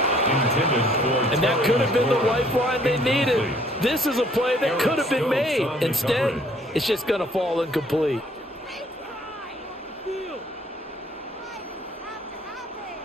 And that could have been the lifeline they needed. This is a play that could have been made. Instead, it's just going to fall incomplete.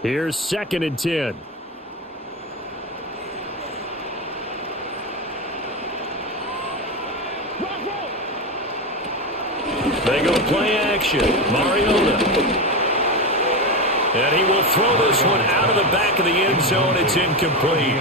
Here's 2nd and 10. They go play action. Mariota. And he will throw this one out of the back of the end zone. It's incomplete.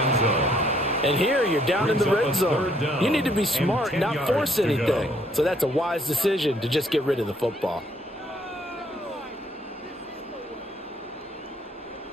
And here you're down in the red zone. You need to be smart, not force anything. So that's a wise decision to just get rid of the football.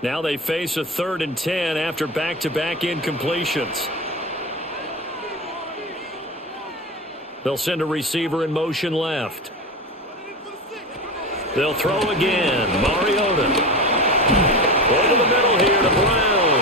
Now they face a 3rd and 10 after back-to-back incompletions. They'll send a receiver in motion left. They'll throw again. Mariota. Over the middle here to Brown.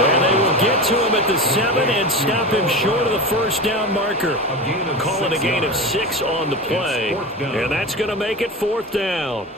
And they will get to him at the 7 and stop him short of the first down marker. Calling a gain of 6 on the play. And that's going to make it 4th down.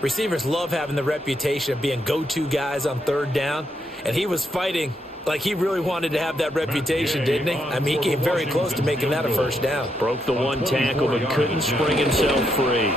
Receivers love having the reputation of being go-to guys on 3rd down. And he was fighting like he really wanted to have that reputation, didn't he? I mean, he came very close to making that a first down. Broke the one tackle but couldn't spring himself free.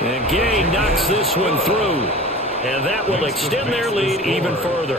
And Gay knocks this one through. And that will extend their lead even further.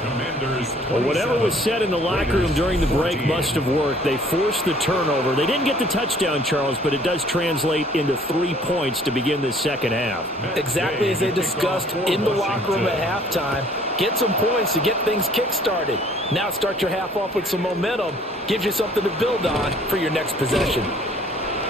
Well, whatever was said in the locker room during the break must have worked. They forced the turnover. They didn't get the touchdown, Charles, but it does translate into 3 points to begin the second half. Exactly as they discussed in the locker room at halftime. Get some points to get things kick-started. Now start your half off with some momentum. Gives you something to build on for your next possession.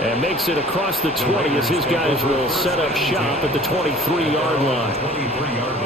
And makes it across the 20 as his guys will set up shop at the 23-yard line.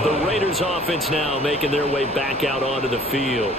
The Raiders offense now making their way back out onto the field.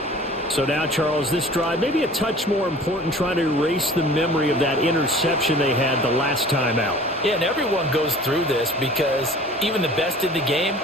So now, Charles, this drive maybe a touch more important, trying to erase the memory of that interception they had the last time out. Yeah, and everyone goes through this, because even the best in the game,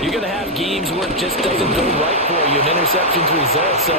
you're going to have games where it just doesn't go right for you, and interceptions result. So,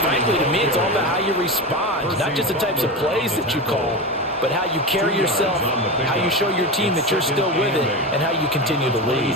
frankly, to me, it's all about how you respond, not just the types of plays that you call, but how you carry yourself, how you show your team that you're still with it, and how you continue to lead.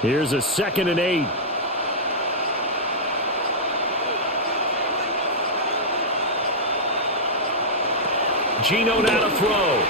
Here's a 2nd and 8. Geno now to throw.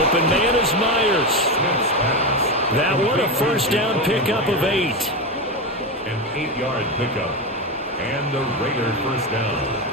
Open man is Myers. That one a first down pickup of 8. An 8-yard pickup. And the Raiders first down.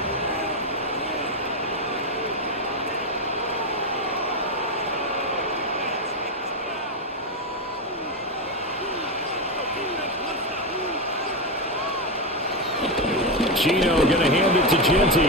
Geno going to hand it to Genty.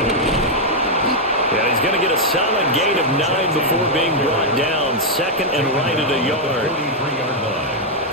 And he's going to get a solid gain of 9 before being brought down. 2nd and right at a yard.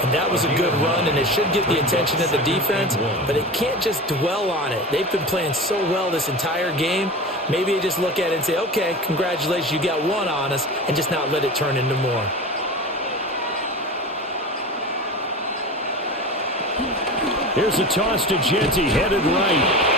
And that was a good run, and it should get the attention of the defense, but it can't just dwell on it. They've been playing so well this entire game. Maybe you just look at it and say, okay, congratulations, you got one on us, and just not let it turn into more. Here's a toss to Genty, headed right.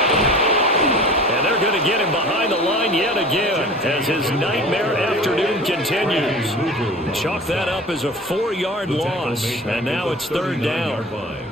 And they're going to get him behind the line yet again as his nightmare afternoon continues. Chalk that up as a 4-yard loss, and now it's 3rd down.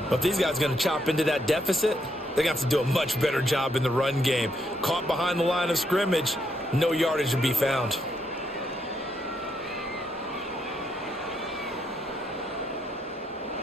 But if these guys are going to chop into that deficit, They're going to have to do a much better job in the run game. Caught behind the line of scrimmage, no yardage to be found.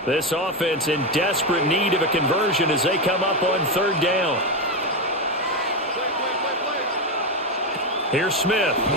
This offense in desperate need of a conversion as they come up on third down. Here's Smith. Work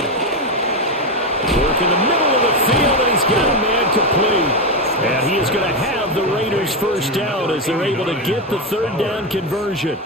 in the middle of the field, and he's got a man complete. And he is going to have the Raiders first down as they're able to get the third down conversion.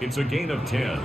It's a gain of 10.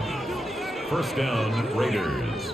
First down, Raiders.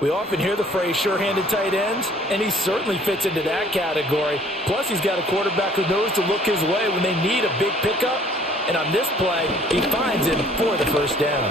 We often hear the phrase sure-handed tight ends, and he certainly fits into that category. Plus, he's got a quarterback who knows to look his way when they need a big pickup. And on this play, he finds him for the first down.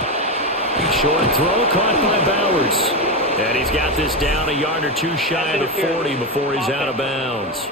Short throw caught by Bowers. And he's got this down a yard or two shy of the 40 before he's out of bounds.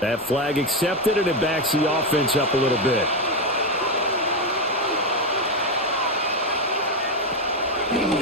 That flag accepted, and it backs the offense up a little bit.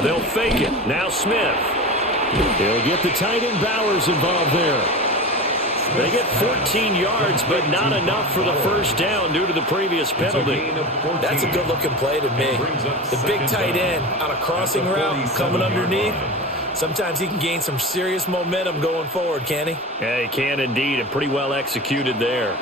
They'll fake it. Now Smith. He'll get the tight end Bowers involved there. They get 14 yards, but not enough for the first down due to the previous penalty. That's a good-looking play to me. The big tight end on a crossing route coming underneath. Sometimes he can gain some serious momentum going forward, can't he? Yeah, he can indeed, and pretty well executed there.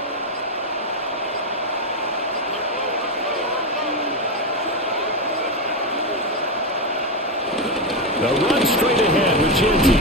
The run straight ahead with Genty.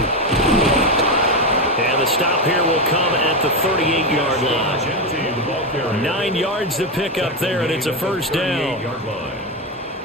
And the stop here will come at the 38-yard line. 9 yards to pick up there, and it's a first down.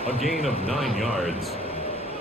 A gain of 9 yards.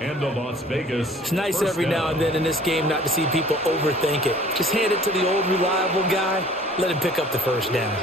And the Las Vegas. It's nice every now and then in this game not to see people overthink it. Just hand it to the old reliable guy. Let him pick up the first down.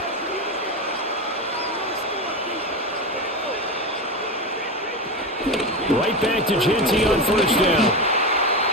Right back to Genty on first down.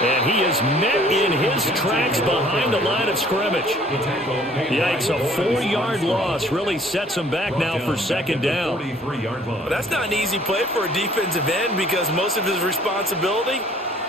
And he is met in his tracks behind the line of scrimmage. Yikes, a 4-yard loss really sets him back now for second down. But that's not an easy play for a defensive end because most of his responsibility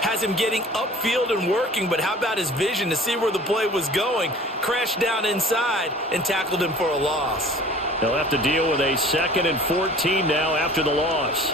has him getting upfield and working. But how about his vision to see where the play was going? Crashed down inside and tackled him for a loss. They'll have to deal with a 2nd and 14 now after the loss.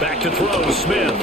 Back to throw, Smith.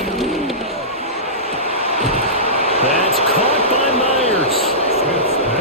That's caught by Myers.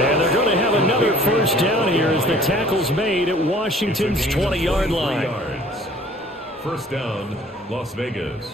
And they're going to have another first down here as the tackle's made at Washington's 20-yard line. First down, Las Vegas.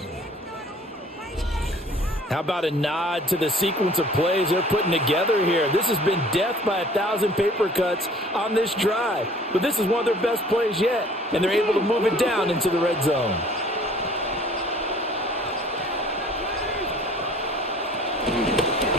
How about a nod to the sequence of plays they're putting together here? This has been death by 1,000 paper cuts on this drive. But this is one of their best plays yet, and they're able to move it down into the red zone.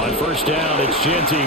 On first down, it's Genty.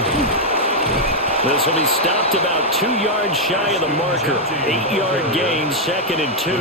This will be stopped about 2 yards shy of the marker. 8-yard gain, 2nd and 2.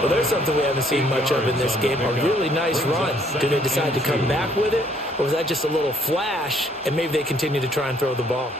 Well, there's something we haven't seen much of in this game. A really nice run. Did they decide to come back with it? Or was that just a little flash, and maybe they continue to try and throw the ball?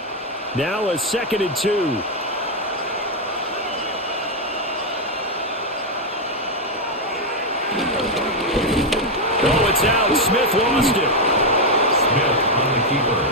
Now a 2nd and 2. Oh, it's out. Smith lost it. Smith on the keeper.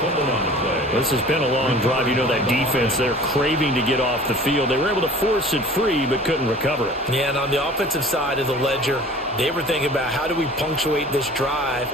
Fumble on the play. This has been a long drive. You know that defense, they're craving to get off the field. They were able to force it free but couldn't recover it. Yeah, and on the offensive side of the ledger, they were thinking about how do we punctuate this drive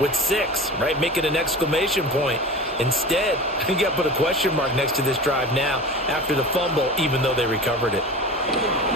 with 6, right? Make it an exclamation point. Instead, I think you got to put a question mark next to this drive now after the fumble, even though they recovered it.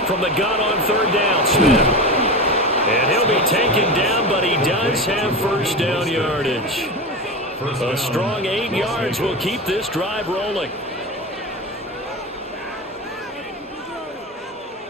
From the gun on third down, Smith. And he'll be taken down, but he does have first down yardage. A strong 8 yards will keep this drive rolling.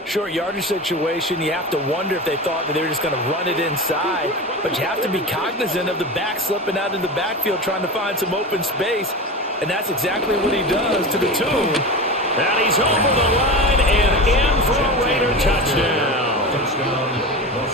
Short yardage situation, you have to wonder if they thought that they were just going to run it inside. But you have to be cognizant of the back slipping out in the backfield trying to find some open space. And that's exactly what he does to the tune. And he's over the line and in for a Raider touchdown.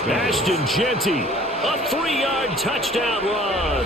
Ashton Genty, a 3-yard touchdown run.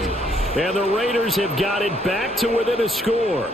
And the Raiders have got it back to within a score.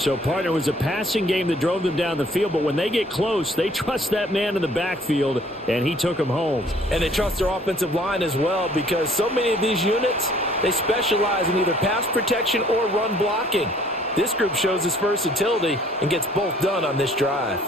So, partner, was a passing game that drove them down the field, but when they get close, they trust that man in the backfield, and he took them home. And they trust their offensive line as well, because so many of these units, they specialize in either pass protection or run blocking. This group shows its versatility and gets both done on this drive.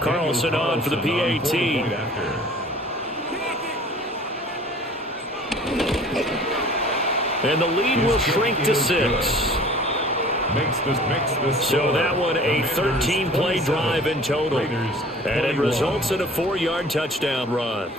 Carlson on for the PAT. And the lead will shrink to 6. So that one a 13-play drive in total. And it results in a 4-yard touchdown run.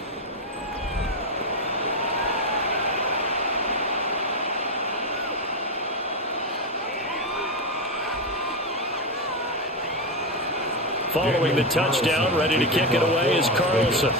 Following the touchdown, ready to kick it away is Carlson.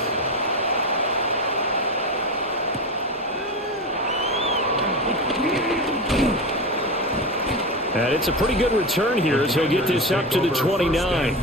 And it's a pretty good return here as he'll get this up to the 29.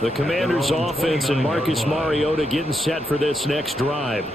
The Commanders' offense and Marcus Mariota getting set for this next drive.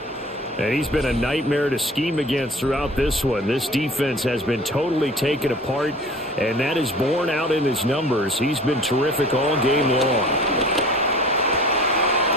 And he's been a nightmare to scheme against throughout this one. This defense has been totally taken apart, and that is borne out in his numbers. He's been terrific all game long.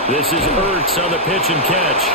This is Ertz on the pitch and catch.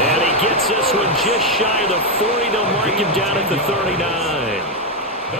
And he gets this one just shy of the 40. They'll mark him down at the 39.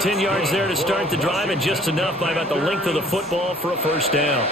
10 yards there to start the drive, and just enough by about the length of the football for a first down.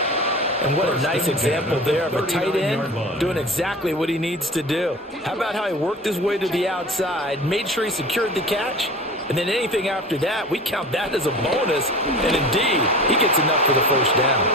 And what a nice example there of a tight end doing exactly what he needs to do. How about how he worked his way to the outside, made sure he secured the catch, and then anything after that, we count that as a bonus. And indeed, he gets enough for the first down.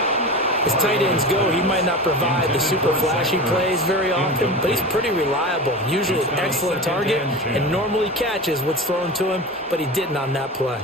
As tight ends go, he might not provide the super flashy plays very often, but he's pretty reliable, usually an excellent target, and normally catches what's thrown to him, but he didn't on that play.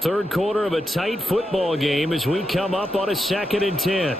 Third quarter of a tight football game as we come up on a 2nd and 10.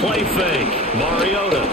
Play fake. Mariota.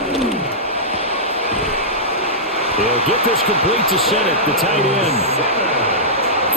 He'll get this complete to Sennett, the tight end.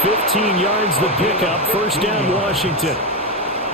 15 yards the pickup. First down, Washington.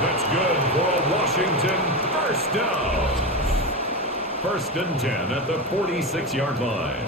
That's good for a Washington first down. 1st and 10 at the 46-yard line.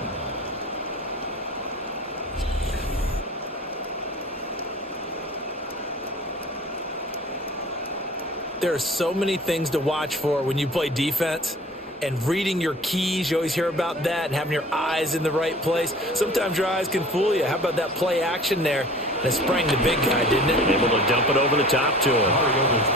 There are so many things to watch for when you play defense, and reading your keys, you always hear about that, and having your eyes in the right place. Sometimes your eyes can fool you. How about that play action there? And it sprang the big guy, didn't it? Able to dump it over the top to him.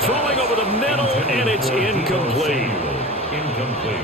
Throwing over the middle, and it's incomplete.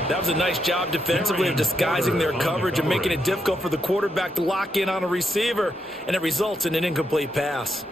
That was a nice job defensively of disguising their coverage and making it difficult for the quarterback to lock in on a receiver, and it results in an incomplete pass.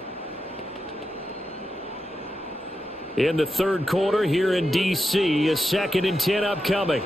In the third quarter here in D.C., a 2nd and 10 upcoming.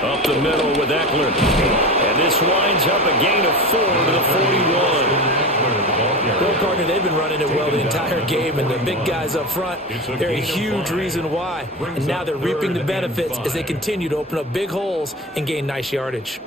Up the middle with Eckler. And this winds up a gain of 4 to the 41. Well, partner, they've been running it well the entire game, and the big guys up front, they're a huge reason why. And now they're reaping the benefits as they continue to open up big holes and gain nice yardage.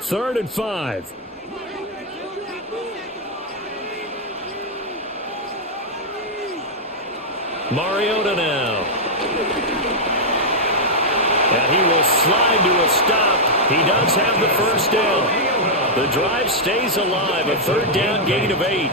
3rd and 5. Mariota now. And he will slide to a stop. He does have the first down. The drive stays alive. A 3rd down gain of 8.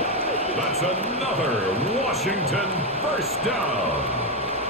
That's another Washington first down.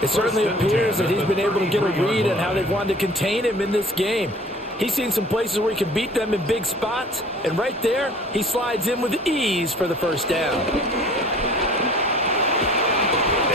It certainly appears that he's been able to get a read on how they've wanted to contain him in this game. He's seen some places where he can beat them in big spots. And right there, he slides in with ease for the first down.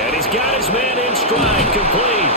And he's got his man in stride, complete.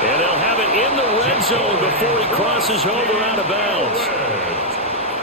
And they'll have it in the red zone before he crosses over out of bounds.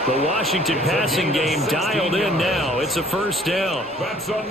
The Washington passing game dialed in now. It's a first down.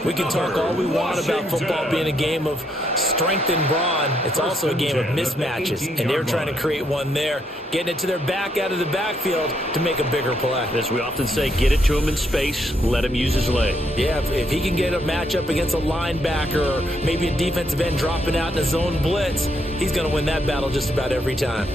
We can talk all we want about football being a game of strength and brawn. It's also a game of mismatches, and they're trying to create one there, getting it to their back out of the backfield to make a bigger play. As we often say, get it to him in space, let him use his leg. Yeah, if he can get a matchup against a linebacker or maybe a defensive end dropping out in a zone blitz, he's going to win that battle just about every time.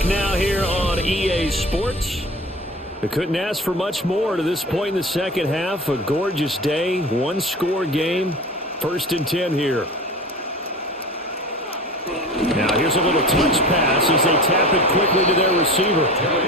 back now here on EA Sports. We couldn't ask for much more to this point in the second half. A gorgeous day, one-score game. 1st and 10 here. Now here's a little touch pass as they tap it quickly to their receiver.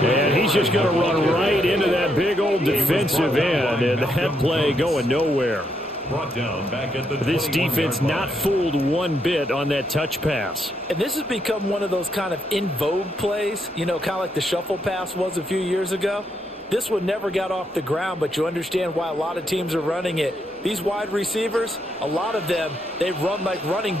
And he's just going to run right into that big old defensive end. And that play going nowhere. Brought down back at the this defense not fooled one bit on that touch pass. And this has become one of those kind of in vogue plays, you know, kind of like the shuffle pass was a few years ago. This one never got off the ground, but you understand why a lot of teams are running it. These wide receivers, a lot of them, they run like running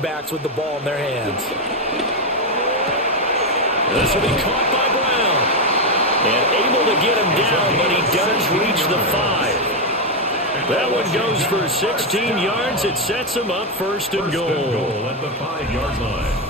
backs with the ball in their hands. This will be caught by Brown. And able to get him down, but he does reach the 5. That one goes for 16 yards. It sets him up 1st and goal. At the 5-yard line.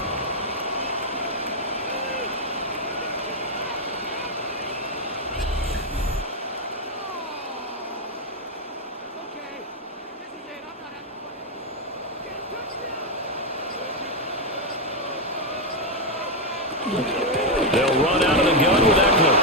They'll run out of the gun with Eckler.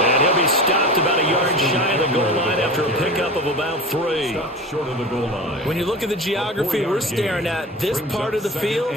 And he'll be stopped about a yard shy of the goal line after a pickup of about 3. Short of the goal line. When you look at the geography we're staring at, this part of the field,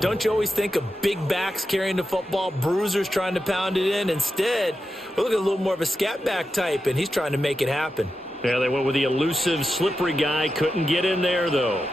don't you always think of big backs carrying the football, bruisers trying to pound it in? Instead, we're looking at a little more of a scat back type, and he's trying to make it happen. Yeah, they went with the elusive, slippery guy. Couldn't get in there, though.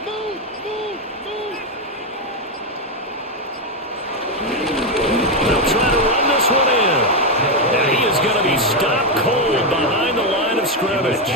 They'll try to run this one in. And he is going to be stopped cold behind the line of scrimmage.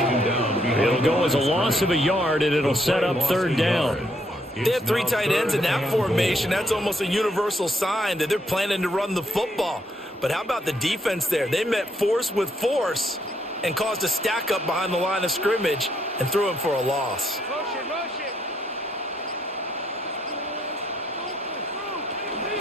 It'll go as a loss of a yard, and it'll set up 3rd down. They have 3 tight ends in that formation. That's almost a universal sign that they're planning to run the football. But how about the defense there? They met force with force and caused a stack up behind the line of scrimmage and threw him for a loss.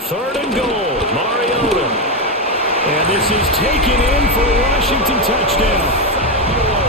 Third and goal, Mariota. And this is taken in for a Washington touchdown.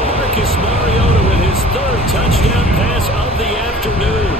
Marcus Mariota with his 3rd touchdown pass of the afternoon.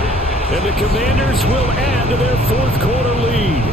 And the Commanders will add to their 4th quarter lead.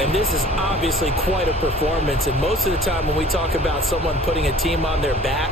And this is obviously quite a performance. And most of the time when we talk about someone putting a team on their back,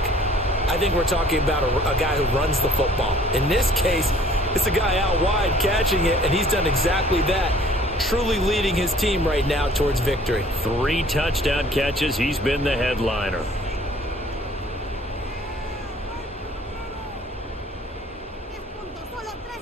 I think we're talking about a guy who runs the football. In this case, it's a guy out wide catching it, and he's done exactly that. Truly leading his team right now towards victory. 3 touchdown catches. He's been the headliner.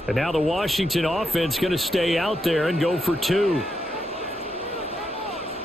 And now the Washington offense going to stay out there and go for 2.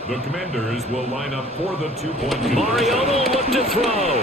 The Commanders will line up for the 2-point. Mariota will look to throw.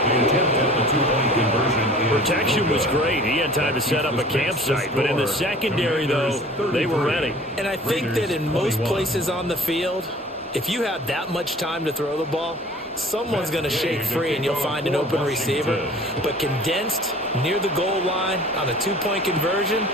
The attempt at the 2-point conversion. Protection was great. He had time to set up a campsite. But in the secondary, though, they were ready. And I think that in most places on the field, if you have that much time to throw the ball, someone's going to shake free and you'll find an open receiver. But condensed near the goal line on a 2-point conversion,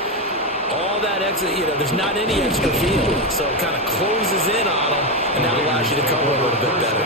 all that extra, there's not any extra field. So it kind of closes in on them, and that allows you to cover a little bit better.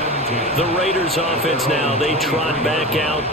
The Raiders offense now, they trot back out.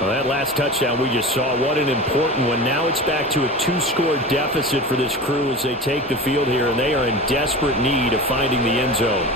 Well, that last touchdown we just saw, what an important one. Now it's back to a 2-score deficit for this crew as they take the field here, and they are in desperate need of finding the end zone.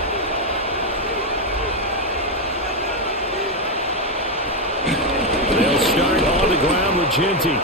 They'll start on the ground with Genty.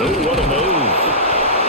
Oh, what a move.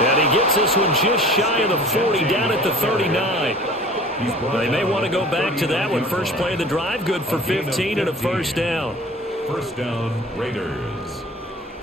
And he gets this one just shy of the 40, down at the 39. They may want to go back to that one. First play of the drive, good for 15 and a 1st down. 1st down, Raiders.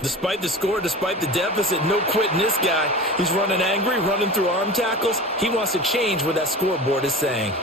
Despite the score, despite the deficit, no quitting this guy. He's running angry, running through arm tackles. He wants to change what that scoreboard is saying.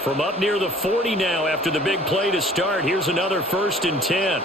From up near the 40 now after the big play to start. Here's another 1st and 10.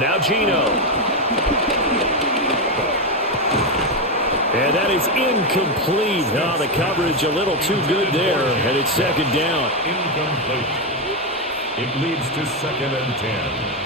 Now Geno. And that is incomplete. Oh, the coverage a little too good there. And it's 2nd down. Incomplete. It leads to 2nd and 10.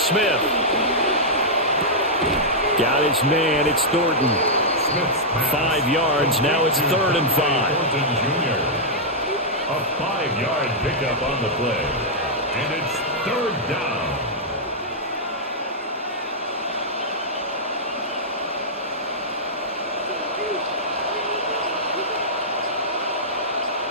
Smith. Got his man. It's Thornton. Smith's pass. 5 yards. Now it's 3rd and 5. Thornton Jr. A 5-yard pickup on the play. And it's 3rd down.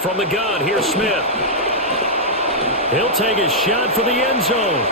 From the gun, here's Smith. He'll take a shot for the end zone.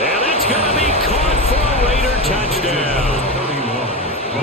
And it's going to be caught for a Raider touchdown.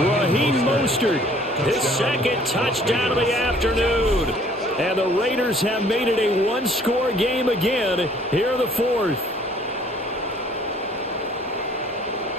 Raheem Mostert, his 2nd touchdown of the afternoon. And the Raiders have made it a one-score game again here in the 4th.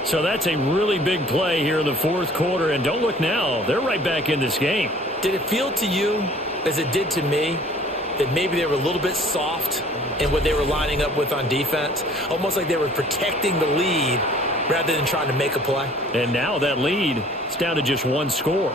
So that's a really big play here in the 4th quarter. And don't look now, they're right back in this game. Did it feel to you, as it did to me, that maybe they were a little bit soft in what they were lining up with on defense? Almost like they were protecting the lead rather than trying to make a play. And now that lead is down to just 1 score.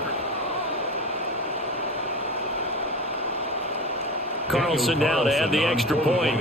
Carlson now to add the extra point.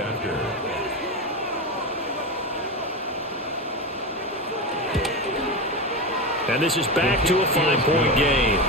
And this is back to a 5-point game.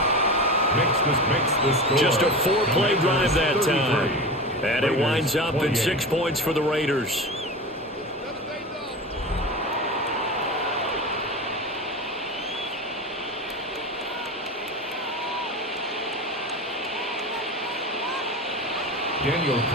Just a 4-play drive that time. And it winds up in 6 points for the Raiders.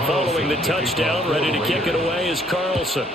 Following the touchdown, ready to kick it away is Carlson.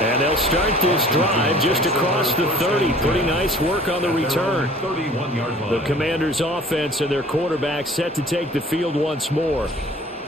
And they'll start this drive just across the 30. Pretty nice work on the return. The Commanders' offense and their quarterback set to take the field once more.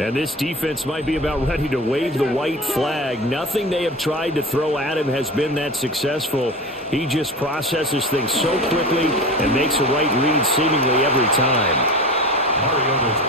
And this defense might be about ready to wave the white flag. Nothing they have tried to throw at him has been that successful. He just processes things so quickly and makes a right read seemingly every time.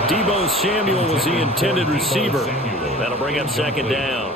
Deebo Samuel was the intended receiver. That'll bring up 2nd down.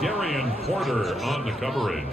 Darian Porter on the coverage.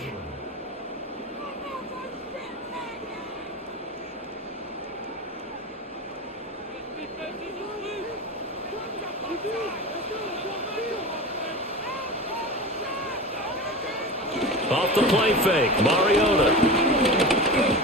Off the play fake, Mariota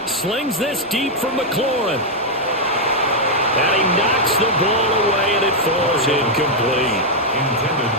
slings this deep from McLaurin. And he knocks the ball away, and it falls incomplete.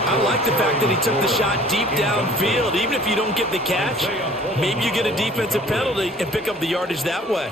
I like the fact that he took the shot deep downfield. Even if you don't get the catch, maybe you get a defensive penalty and pick up the yardage that way.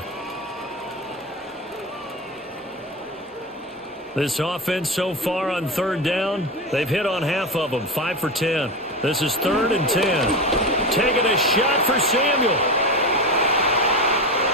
This offense so far on 3rd down, they've hit on half of them, 5 for 10. This is 3rd and 10. Taking a shot for Samuel.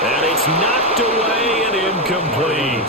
And it's knocked away and incomplete.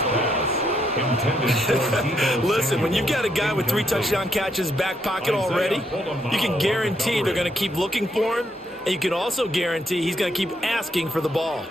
Listen, when you've got a guy with 3 touchdown catches back pocket already, you can guarantee they're going to keep looking for him, and you can also guarantee he's going to keep asking for the ball.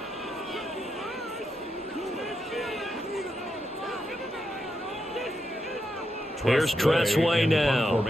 Here's Tressway now,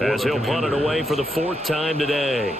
as he'll punt it away for the 4th time today.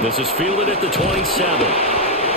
This is fielded at the 27.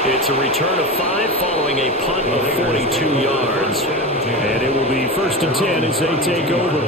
It's a return of 5 following a punt of 42 yards. And it will be 1st and 10 as they take over.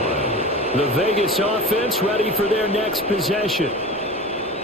The Vegas offense ready for their next possession.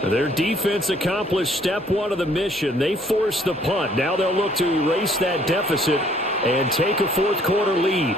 Their defense accomplished step 1 of the mission. They forced the punt. Now they'll look to erase that deficit and take a 4th quarter lead.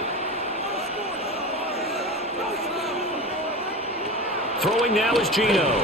Throwing now is Geno.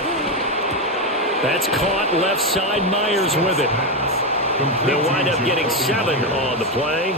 That's caught left side. Myers with it. They'll wind up getting 7 on the play.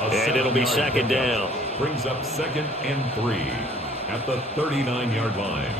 And it'll be 2nd down. Brings up 2nd and 3 at the 39-yard line.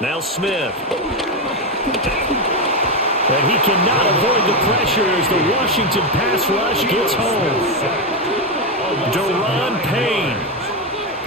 Now Smith. And he cannot avoid the pressure as the Washington pass rush gets home. Deron Payne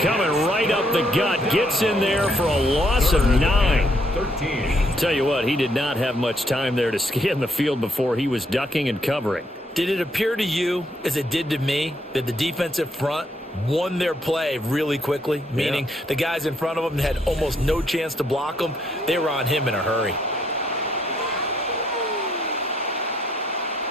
coming right up the gut. Gets in there for a loss of 9. Tell you what, he did not have much time there to scan the field before he was ducking and covering. Did it appear to you, as it did to me, that the defensive front won their play really quickly, meaning the guys in front of them had almost no chance to block him. They were on him in a hurry.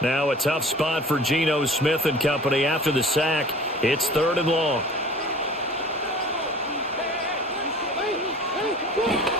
Now a tough spot for Geno Smith and company after the sack. It's 3rd and long.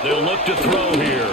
They'll look to throw here.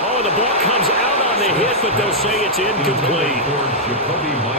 Oh, the ball comes out on the hit, but they'll say it's incomplete.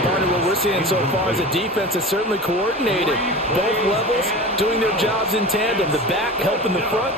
Part of what we're seeing so far is a defense that's certainly coordinated. Both levels doing their jobs in tandem. The back helping the front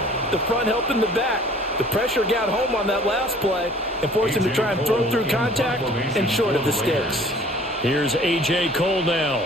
helping the back. The pressure got home on that last play and forced him to try and throw through contact and short of the sticks. Here's A.J. Cole now.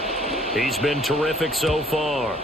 He's been terrific so far.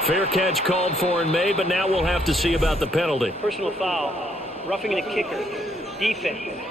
Fair catch called for and made, but now we'll have to see about the penalty. Personal foul. Roughing the kicker. Defense.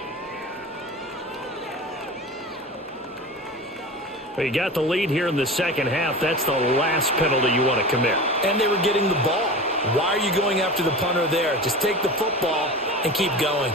You got the lead here in the second half. That's the last penalty you want to commit. And they were getting the ball. Why are you going after the punter there? Just take the football and keep going.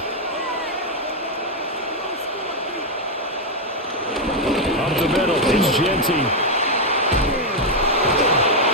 Up the middle, it's Genty.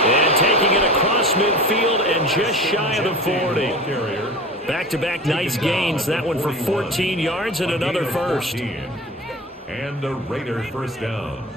And taking it across midfield and just shy of the 40. Back-to-back nice gains. That one for 14 yards and another first. And the Raider first down.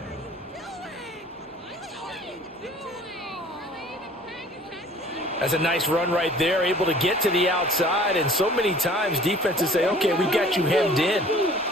That's a nice run right there, able to get to the outside, and so many times defenses say, okay, we got you hemmed in.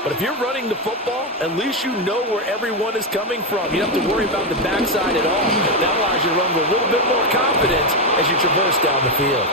But if you're running the football, at least you know where everyone is coming from. You don't have to worry about the backside at all. That allows you to run with a little bit more confidence as you traverse down the field.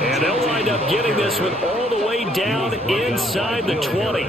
And they'll wind up getting this one all the way down inside the 20.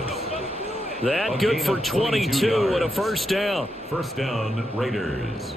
That good for 22 and a first down. First down, Raiders.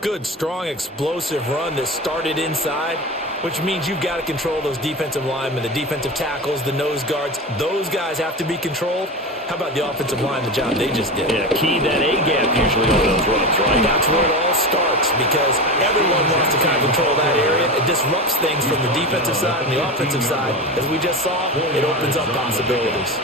Good, strong, explosive run that started inside, which means you've got to control those defensive linemen, the defensive tackles, the nose guards. Those guys have to be controlled. How about the offensive line, the job they just did? Yeah, key that A-gap usually on those runs, right? That's where it all starts because everyone wants to kind of control that area. It disrupts things from the defensive side and the offensive side. As we just saw, it opens up possibilities.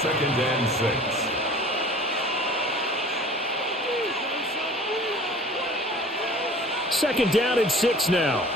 2nd and 6. Second down and 6 now.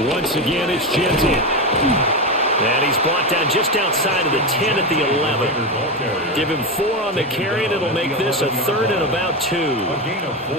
Once again, it's Genty. And he's brought down just outside of the 10 at the 11. Give him 4 on the carry, and it'll make this a 3rd and about 2. A gain of 4.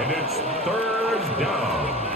And it's 3rd down.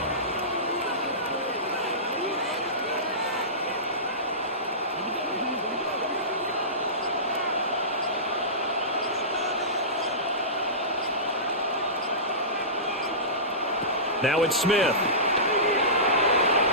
Now it's Smith.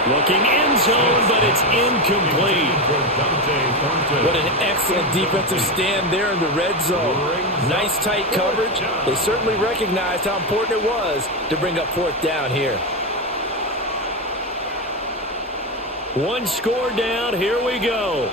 Looking end zone, but it's incomplete. What an excellent defensive stand there in the red zone. Nice tight coverage. They certainly recognized how important it was to bring up 4th down here. One score down. Here we go.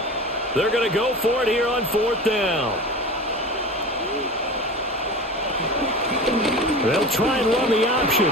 They're going to go for it here on 4th down. They'll try and run the option.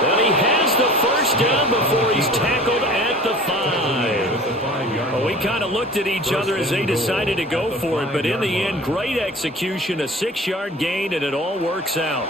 And he has the first down before he's tackled at the 5. Well, we kind of looked at each other as they decided to go for it, but in the end, great execution, a 6-yard gain, and it all works out.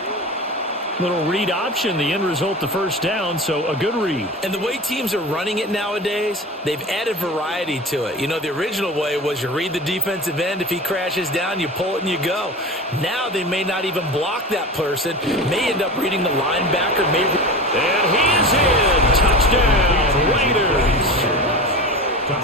Little read option, the end result, the first down, so a good read. And the way teams are running it nowadays, they've added variety to it. You know, the original way was you read the defensive end. If he crashes down, you pull it and you go. Now they may not even block that person. May end up reading the linebacker. And he is in. Touchdown, Raiders.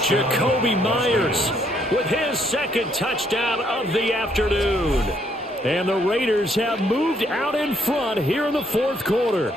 Jacoby Myers with his 2nd touchdown of the afternoon. And the Raiders have moved out in front here in the 4th quarter.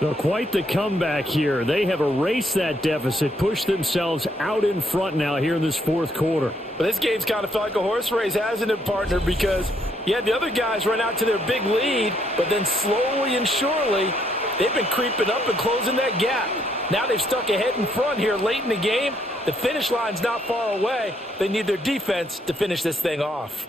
So quite the comeback here. They have erased that deficit, pushed themselves out in front now here in this 4th quarter. But this game's kind of felt like a horse race, hasn't it, partner? Because you had the other guys run out to their big lead, but then slowly and surely They've been creeping up and closing that gap. Now they've stuck ahead in front here late in the game. The finish line's not far away. They need their defense to finish this thing off.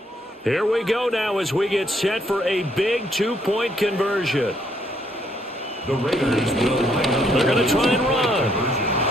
Here we go now as we get set for a big two-point conversion. The Raiders will line up. They're going to try and run.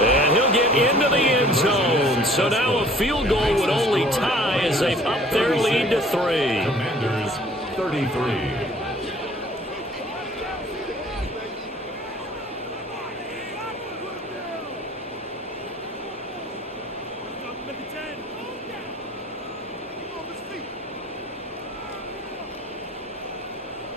And he'll get into the end zone. So now a field goal would only tie as they've upped their lead to 3. Commanders 33.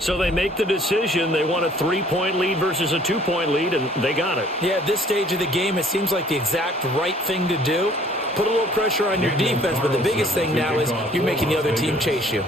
So they make the decision. They want a 3-point lead versus a 2-point lead, and they got it. Yeah, at this stage of the game, it seems like the exact right thing to do. Put a little pressure on your defense, but the biggest thing now is you're making the other team chase you.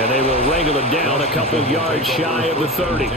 And they will wrangle it down a couple yards shy of the 30.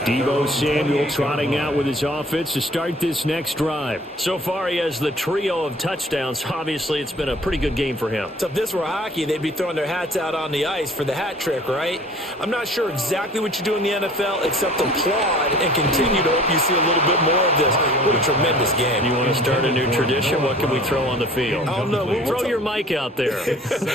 Deebo Samuel trotting out with his offense to start this next drive. So far, he has the trio of touchdowns. Obviously, it's been a pretty good game for him. So if this were hockey, they'd be throwing their hats out on the ice for the hat trick, right? I'm not sure exactly what you do in the NFL except applaud and continue to hope you see a little bit more of this. What a tremendous game. You want to start a new tradition? What can we throw on the field? I don't know. Throw your mic out there.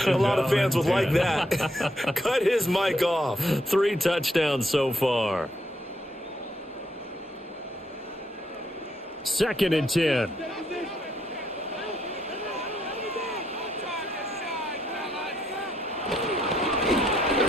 A lot of fans would like that. Cut his mic off. 3 touchdowns so far. 2nd and 10.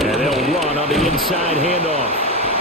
And they'll run on the inside handoff.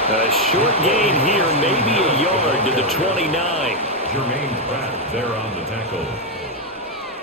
A short gain here, maybe a yard to the 29. Jermaine Pratt there on the tackle.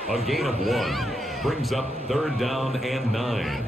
A gain of 1 brings up 3rd down and 9.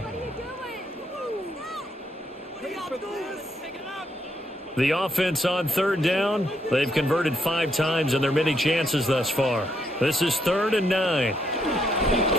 The offense on 3rd down. They've converted 5 times in their many chances thus far. This is 3rd and 9.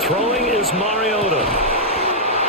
Throwing is Mariota.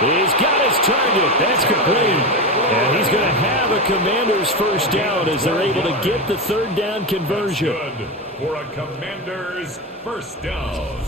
He's got his target. That's complete. And he's going to have a Commanders first down as they're able to get the 3rd down conversion. That's good for a Commanders first down.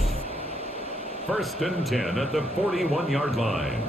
1st and 10 at the 41-yard line.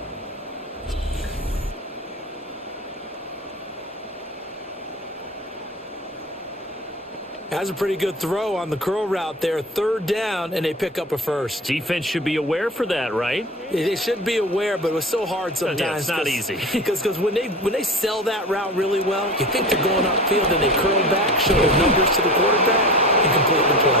Has a pretty good throw on the curl route there. 3rd down, and they pick up a first. Defense should be aware for that, right? They should be aware, but it was so hard sometimes. Yeah, it's not easy. Because when they sell that route really well, you think they're going upfield, and they curl back, show their numbers to the quarterback, and complete the play.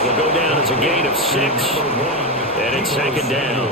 Will go down as a gain of 6, and it's 2nd down.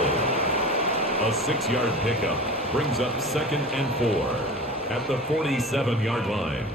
A 6-yard pickup brings up 2nd and 4 at the 47-yard line.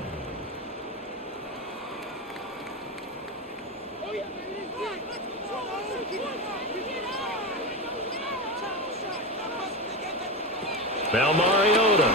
Now Mariota.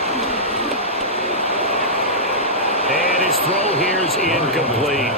And his throw here is incomplete.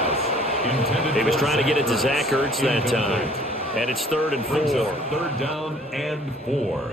He was trying to get it to Zach Ertz that time. And it's 3rd and 4. 3rd down and 4.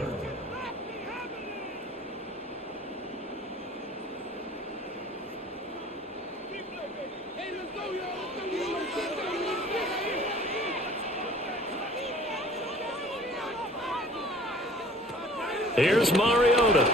Here's Mariota.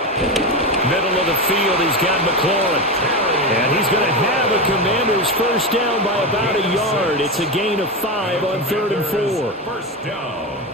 Middle of the field, he's got McLaurin. And he's going to have a Commanders first down by about a yard. It's a gain of 5 on 3rd and 4. First down.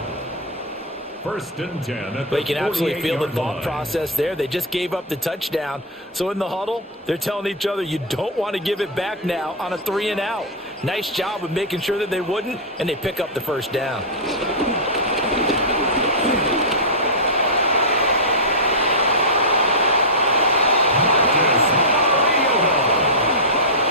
1st and 10 at the 48-yard line. You can absolutely feel the thought process there. They just gave up the touchdown. So in the huddle, they're telling each other, you don't want to give it back now on a 3 and out. Nice job of making sure that they wouldn't, and they pick up the first down.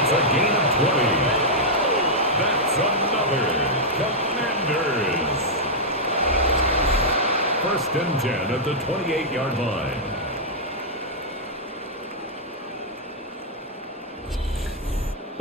It's a gain of 20. That's another Commanders. 1st and 10 at the 28-yard line.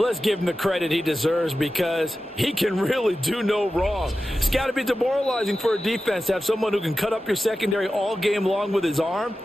Let's give him the credit he deserves because he can really do no wrong. It's got to be demoralizing for a defense to have someone who can cut up your secondary all game long with his arm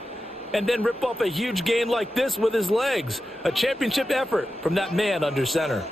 and then rip up a huge gain like this with his legs. A championship effort from that man under center.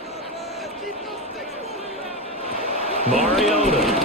Mariota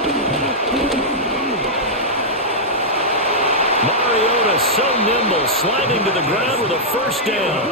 so nimble, sliding to the ground with a first down.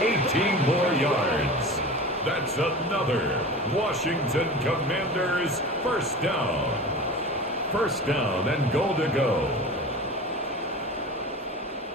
18 more yards. That's another Washington Commanders first down. First down and goal to go.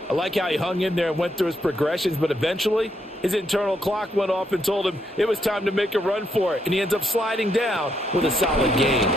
I like how he hung in there and went through his progressions, but eventually his internal clock went off and told him it was time to make a run for it, and he ends up sliding down with a solid gain.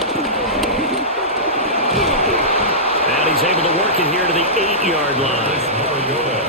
And he's able to work it here to the 8-yard line.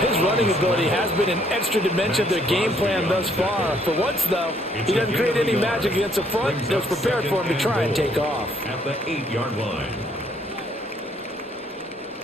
His running ability has been an extra dimension of their game plan thus far. For once, though, he doesn't create any magic against the front. It was prepared for him to try and take off. At the 8-yard line.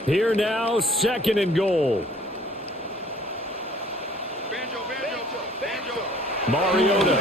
Here now, 2nd and goal. Mariota.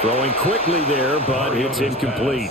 Throwing quickly there, but it's incomplete.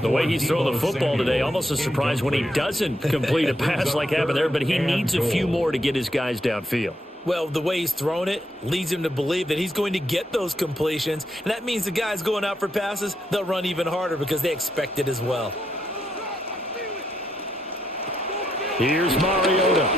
The way he's throwing the football today, almost a surprise when he doesn't complete a pass like happened there, but he needs a few more to get his guys downfield. Well, the way he's thrown it leads him to believe that he's going to get those completions, and that means the guys going out for passes, they'll run even harder because they expect it as well. Here's Mariota.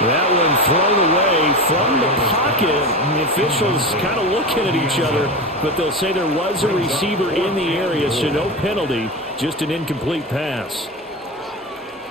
That one thrown away from the pocket. The officials kind of looking at each other, but they'll say there was a receiver in the area, so no penalty, just an incomplete pass.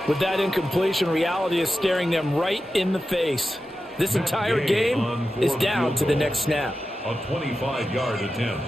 With that incompletion, reality is staring them right in the face. This entire game is down to the next snap. A 25-yard attempt.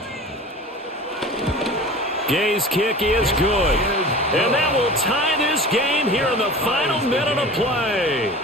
Gay's kick is good. And that will tie this game here in the final minute of play.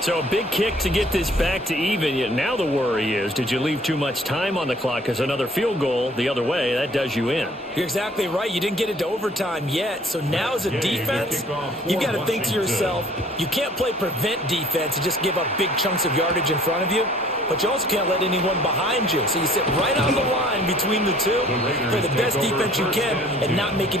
So a big kick to get this back to even. Yet now the worry is, did you leave too much time on the clock? Because another field goal the other way, that does you in. You're exactly right. You didn't get it to overtime yet. So now as a defense, you've got to think to yourself, you can't play prevent defense and just give up big chunks of yardage in front of you. But you also can't let anyone behind you. So you sit right on the line between the two, play the best defense you can, and not make it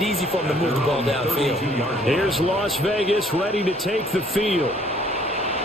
easy for them to move the ball downfield. Here's Las Vegas ready to take the field.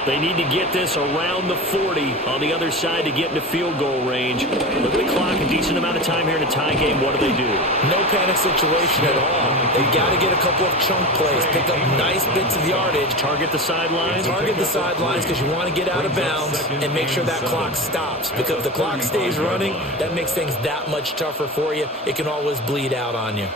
They need to get this around the 40 on the other side to get into field goal range. Look at the clock, a decent amount of time here in a tie game. What do? No panic situation at all. They've got to get a couple of chunk plays, pick up nice bits of yardage. Target the sidelines. Target the sidelines because you want to get out of bounds and make sure that clock stops. Because if the clock stays running, that makes things that much tougher for you. It can always bleed out on you.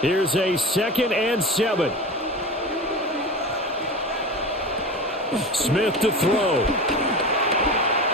Here's a 2nd and 7. Smith to throw.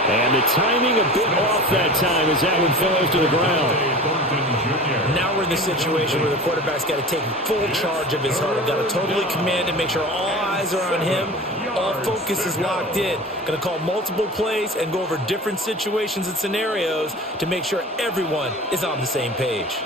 And the timing a bit off that time as that one falls to the ground. Now we're in the situation where the quarterback's got to take full charge of his huddle. Got to totally command and make sure all eyes are on him. All focus is locked in. Going to call multiple plays and go over different situations and scenarios to make sure everyone is on the same page.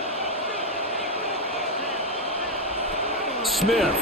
Smith.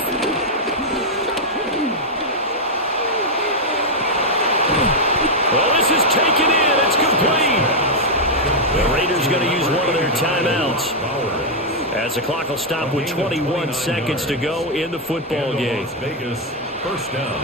Well, this is taken in. It's complete. The Raiders going to use one of their timeouts as the clock will stop with 21 seconds to go in the football game. Las Vegas, first down.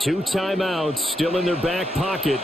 Two timeouts still in their back pocket.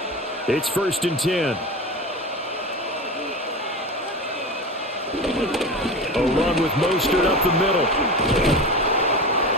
It's 1st and 10. A run with Mostert up the middle.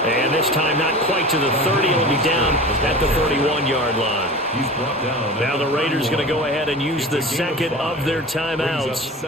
And this time not quite to the 30. It'll be down at the 31-yard line. He's brought down. Now the Raiders going to go ahead and use the second of their timeouts.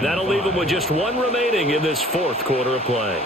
That'll leave them with just one remaining in this 4th quarter of play.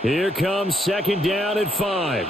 Here comes 2nd down at 5.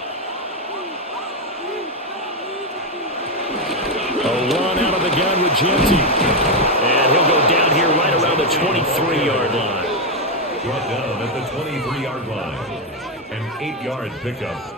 A run out of the gun Agenti. And he'll go down here right around the 23-yard line. Brought down at the 23-yard line. An 8-yard pickup.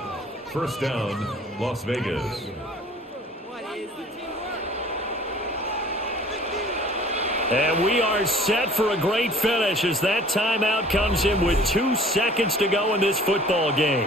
First down, Las Vegas. And we are set for a great finish as that timeout comes in with 2 seconds to go in this football game.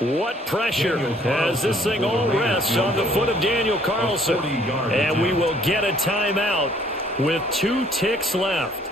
What pressure as this thing all rests on the foot of Daniel Carlson. And we will get a timeout with 2 ticks left.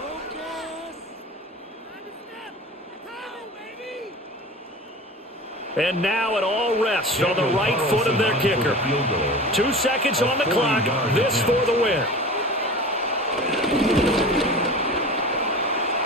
And now it all rests on the right foot of their kicker. 2 seconds on the clock. This for the win.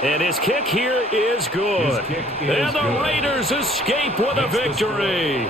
And his kick here is good. And the Raiders escape with a victory.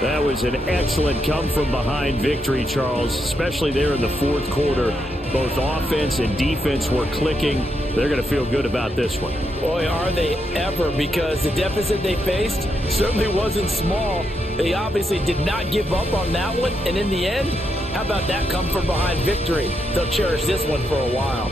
That was an excellent come-from-behind victory, Charles, especially there in the fourth quarter. Both offense and defense were clicking. They're going to feel good about this one. Boy, are they ever, because the deficit they faced certainly wasn't small. They obviously did not give up on that one, and in the end, how about that come-from-behind victory? They'll cherish this one for a while.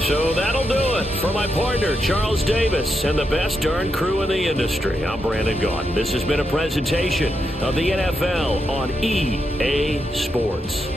So that'll do it for my partner, Charles Davis, and the best darn crew in the industry. I'm Brandon Gaudin. This has been a presentation of the NFL on EA Sports.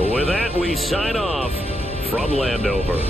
With that, we sign off from Landover.